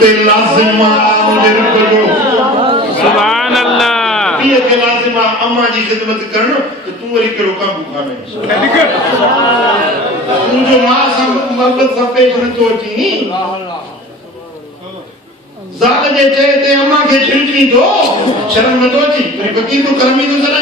ते लाज़िम आ मुझे रब सुभान अल्लाह ये के लाज़िम आ अम्मा जी खिदमत करनो तो तू वरी केड़ो काम खाने तू जो मां सां मोहब्बत सां पेश न तो अची ज़ात जे चए ते अम्मा के छिलजी तो शर्म न तो अची वकी तो करमी तो जरा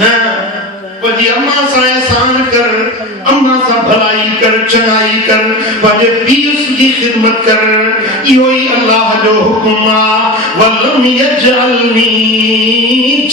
ना पजी अम्मा सा एहसान कर अम्मा सा भलाई कर चंगाई कर पजे पीस की खिदमत कर इहो ही अल्लाह जो हुक्म आ वलम यजअलनी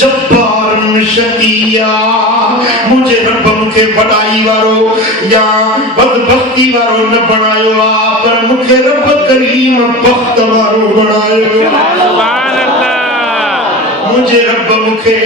जब्बारन शकिया मुझे रब मुखे बड़ाई वारो या बदबख्ती वारो न बनायो आ पर मुखे रब करीम बख्त वारो बनायो सुभान अल्लाह मुझे रब मुखे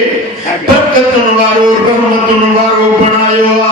बरकतन वारो रहमतन वारो बनायो आ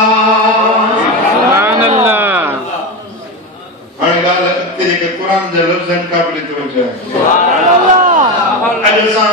सुभान अल्लाह हाणे गाल तेरे के कुरान जे लफ्ज़न काबिल तवज्जो है सुभान अल्लाह अॼु असां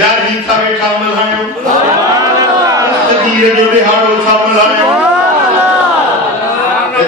यारी था वेठा मल्हायूं सुभान अल्लाह तदीर जो दिहाड़ो था मल्हायूं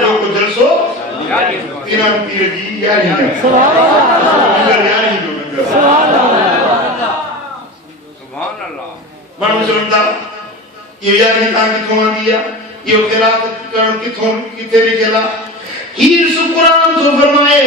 जो को जलसो तीना पीर जी यारी है सुभान अल्लाह यारी जो सुभान अल्लाह सुभान अल्लाह माण्हू चवनि था इहो यारी तव्हां किथां आंदी आहे इहो क़िरात करणु किथां किथे लिखियल आहे हीर सुकुरान तो फरमाए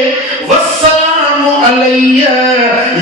वस्सलामु अलैया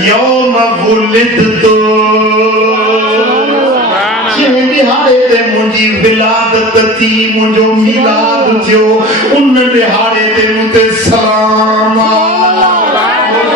यौम वुलिदतु जंहिं ॾिहाड़े ते मुंहिंजी विलादत थी मुंहिंजो मिलाद थियो उन ॾिहाड़े ते मूं ते सलाम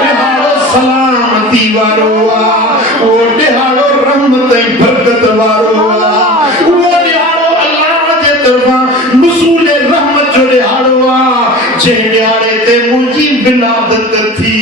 ॾिहाड़ो सलामती वारो आहे उहो ॾिहाड़ो रहमत ऐं बरकत वारो आहे उहो ॾिहाड़ो अल्लाह जे तरफ़ां नुज़ूल रहमत जो ॾिहाड़ो आहे जंहिं ॾिहाड़े ते मुंहिंजी विलादत थी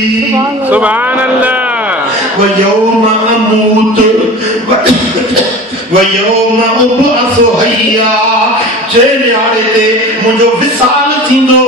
सुभान अल्लाह वयौम अमूत वयौम उबअस हय्या जंहिं ॾिहाड़े ते मुंहिंजो विसाल थींदो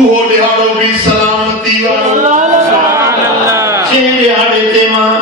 उहो ॾिहाड़ो बि सलामती वारो सुभान अल्लाह जंहिं ॾिहाड़े ते मां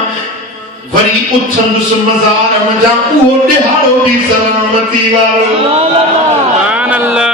वरी उथंदुसि मज़ार मंझां उहो ॾिहाड़ो बि सलामती वारो सुभान अल्लाह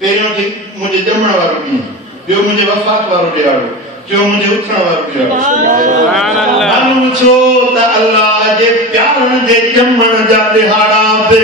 पहिरियों मुंहिंजे ॼमण वारो ॾींहुं ॿियो मुंहिंजे वफ़ात वारो ॾिहाड़ो टियों मुंहिंजे उथण वारो ॾिहाड़ो सुभान अल्लाह मालूम छो त अल्लाह जे प्यारनि जे ॼमण जा ॾिहाड़ा बि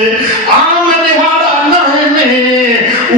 आम ॾिहाड़ा न आहिनि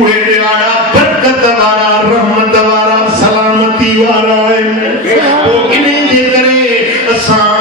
उहे ॾिहाड़ा बरकत वारा रहमत वारा सलामती वारा आहिनि पोइ इन जे करे असां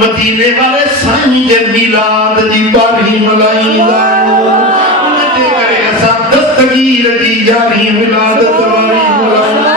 मदीने वारे साईं जे मिलाद जी बारी मल्हाईंदा आहियूं उन जे करे असां दस्तगीर जी यारी मिलादत वारी मल्हाईंदा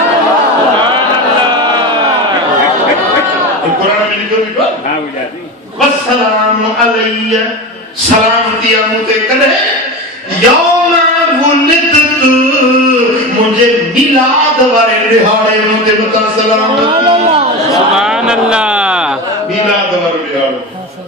कुरान में लिखो बिठो हां बुझाती वस्सलामु अलैया सलामती मुते कदे यौम वुलिदतु मुझे मिलाद वारे ॾिहाड़े मुते मता सलामती सुभान अल्लाह मिलाद वारो ॾिहाड़ो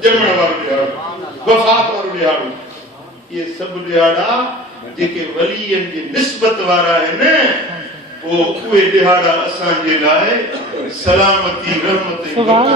ॼमण वारो ॾिहाड़ो वफ़ात वारो ॾिहाड़ो ये सब ॾिहाड़ा जेके वलियन जी निस्बत वारा आहिनि वो उहे ॾिहाड़ा असांजे लाइ सलामती रहमत सुभान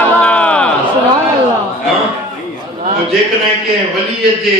अल्लाह सुभान अल्लाह तो जेकॾहिं कंहिं वलीअ जे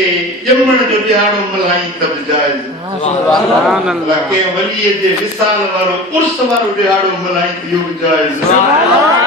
ॼमण जो ॾिहाड़ो मल्हाई त बि जाइज़ सुभान अल्लाह कंहिं वलीअ जे विसाल वारो उर्स वारो ॾिहाड़ो मल्हाई त इहो बि जाइज़ सुभान अल्लाह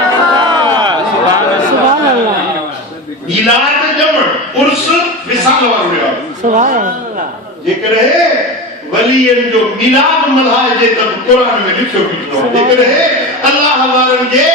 मिलाद ॼमण उर्स विसाल वारो ॾिहाड़ो सुभान अल्लाह जेकॾहिं वलियन जो मिलाद मल्हाइजे त कुरान में लिखियो बीठो आहे जेकॾहिं अल्लाह वारनि जे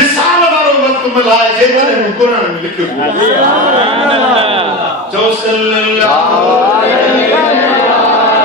विसाल वारो वक़्तु मल्हाइजे त कुरान में लिखियो बीठो आहे सुभान अल्लाह जो सल्लल्लाहु अलैहि सल्लल्लाहु अलैहि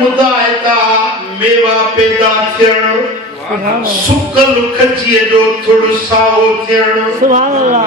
मुदायता मेवा पैदा थियण सुकल खजीअ जो थोड़ो साओ थियण सुभान अल्लाह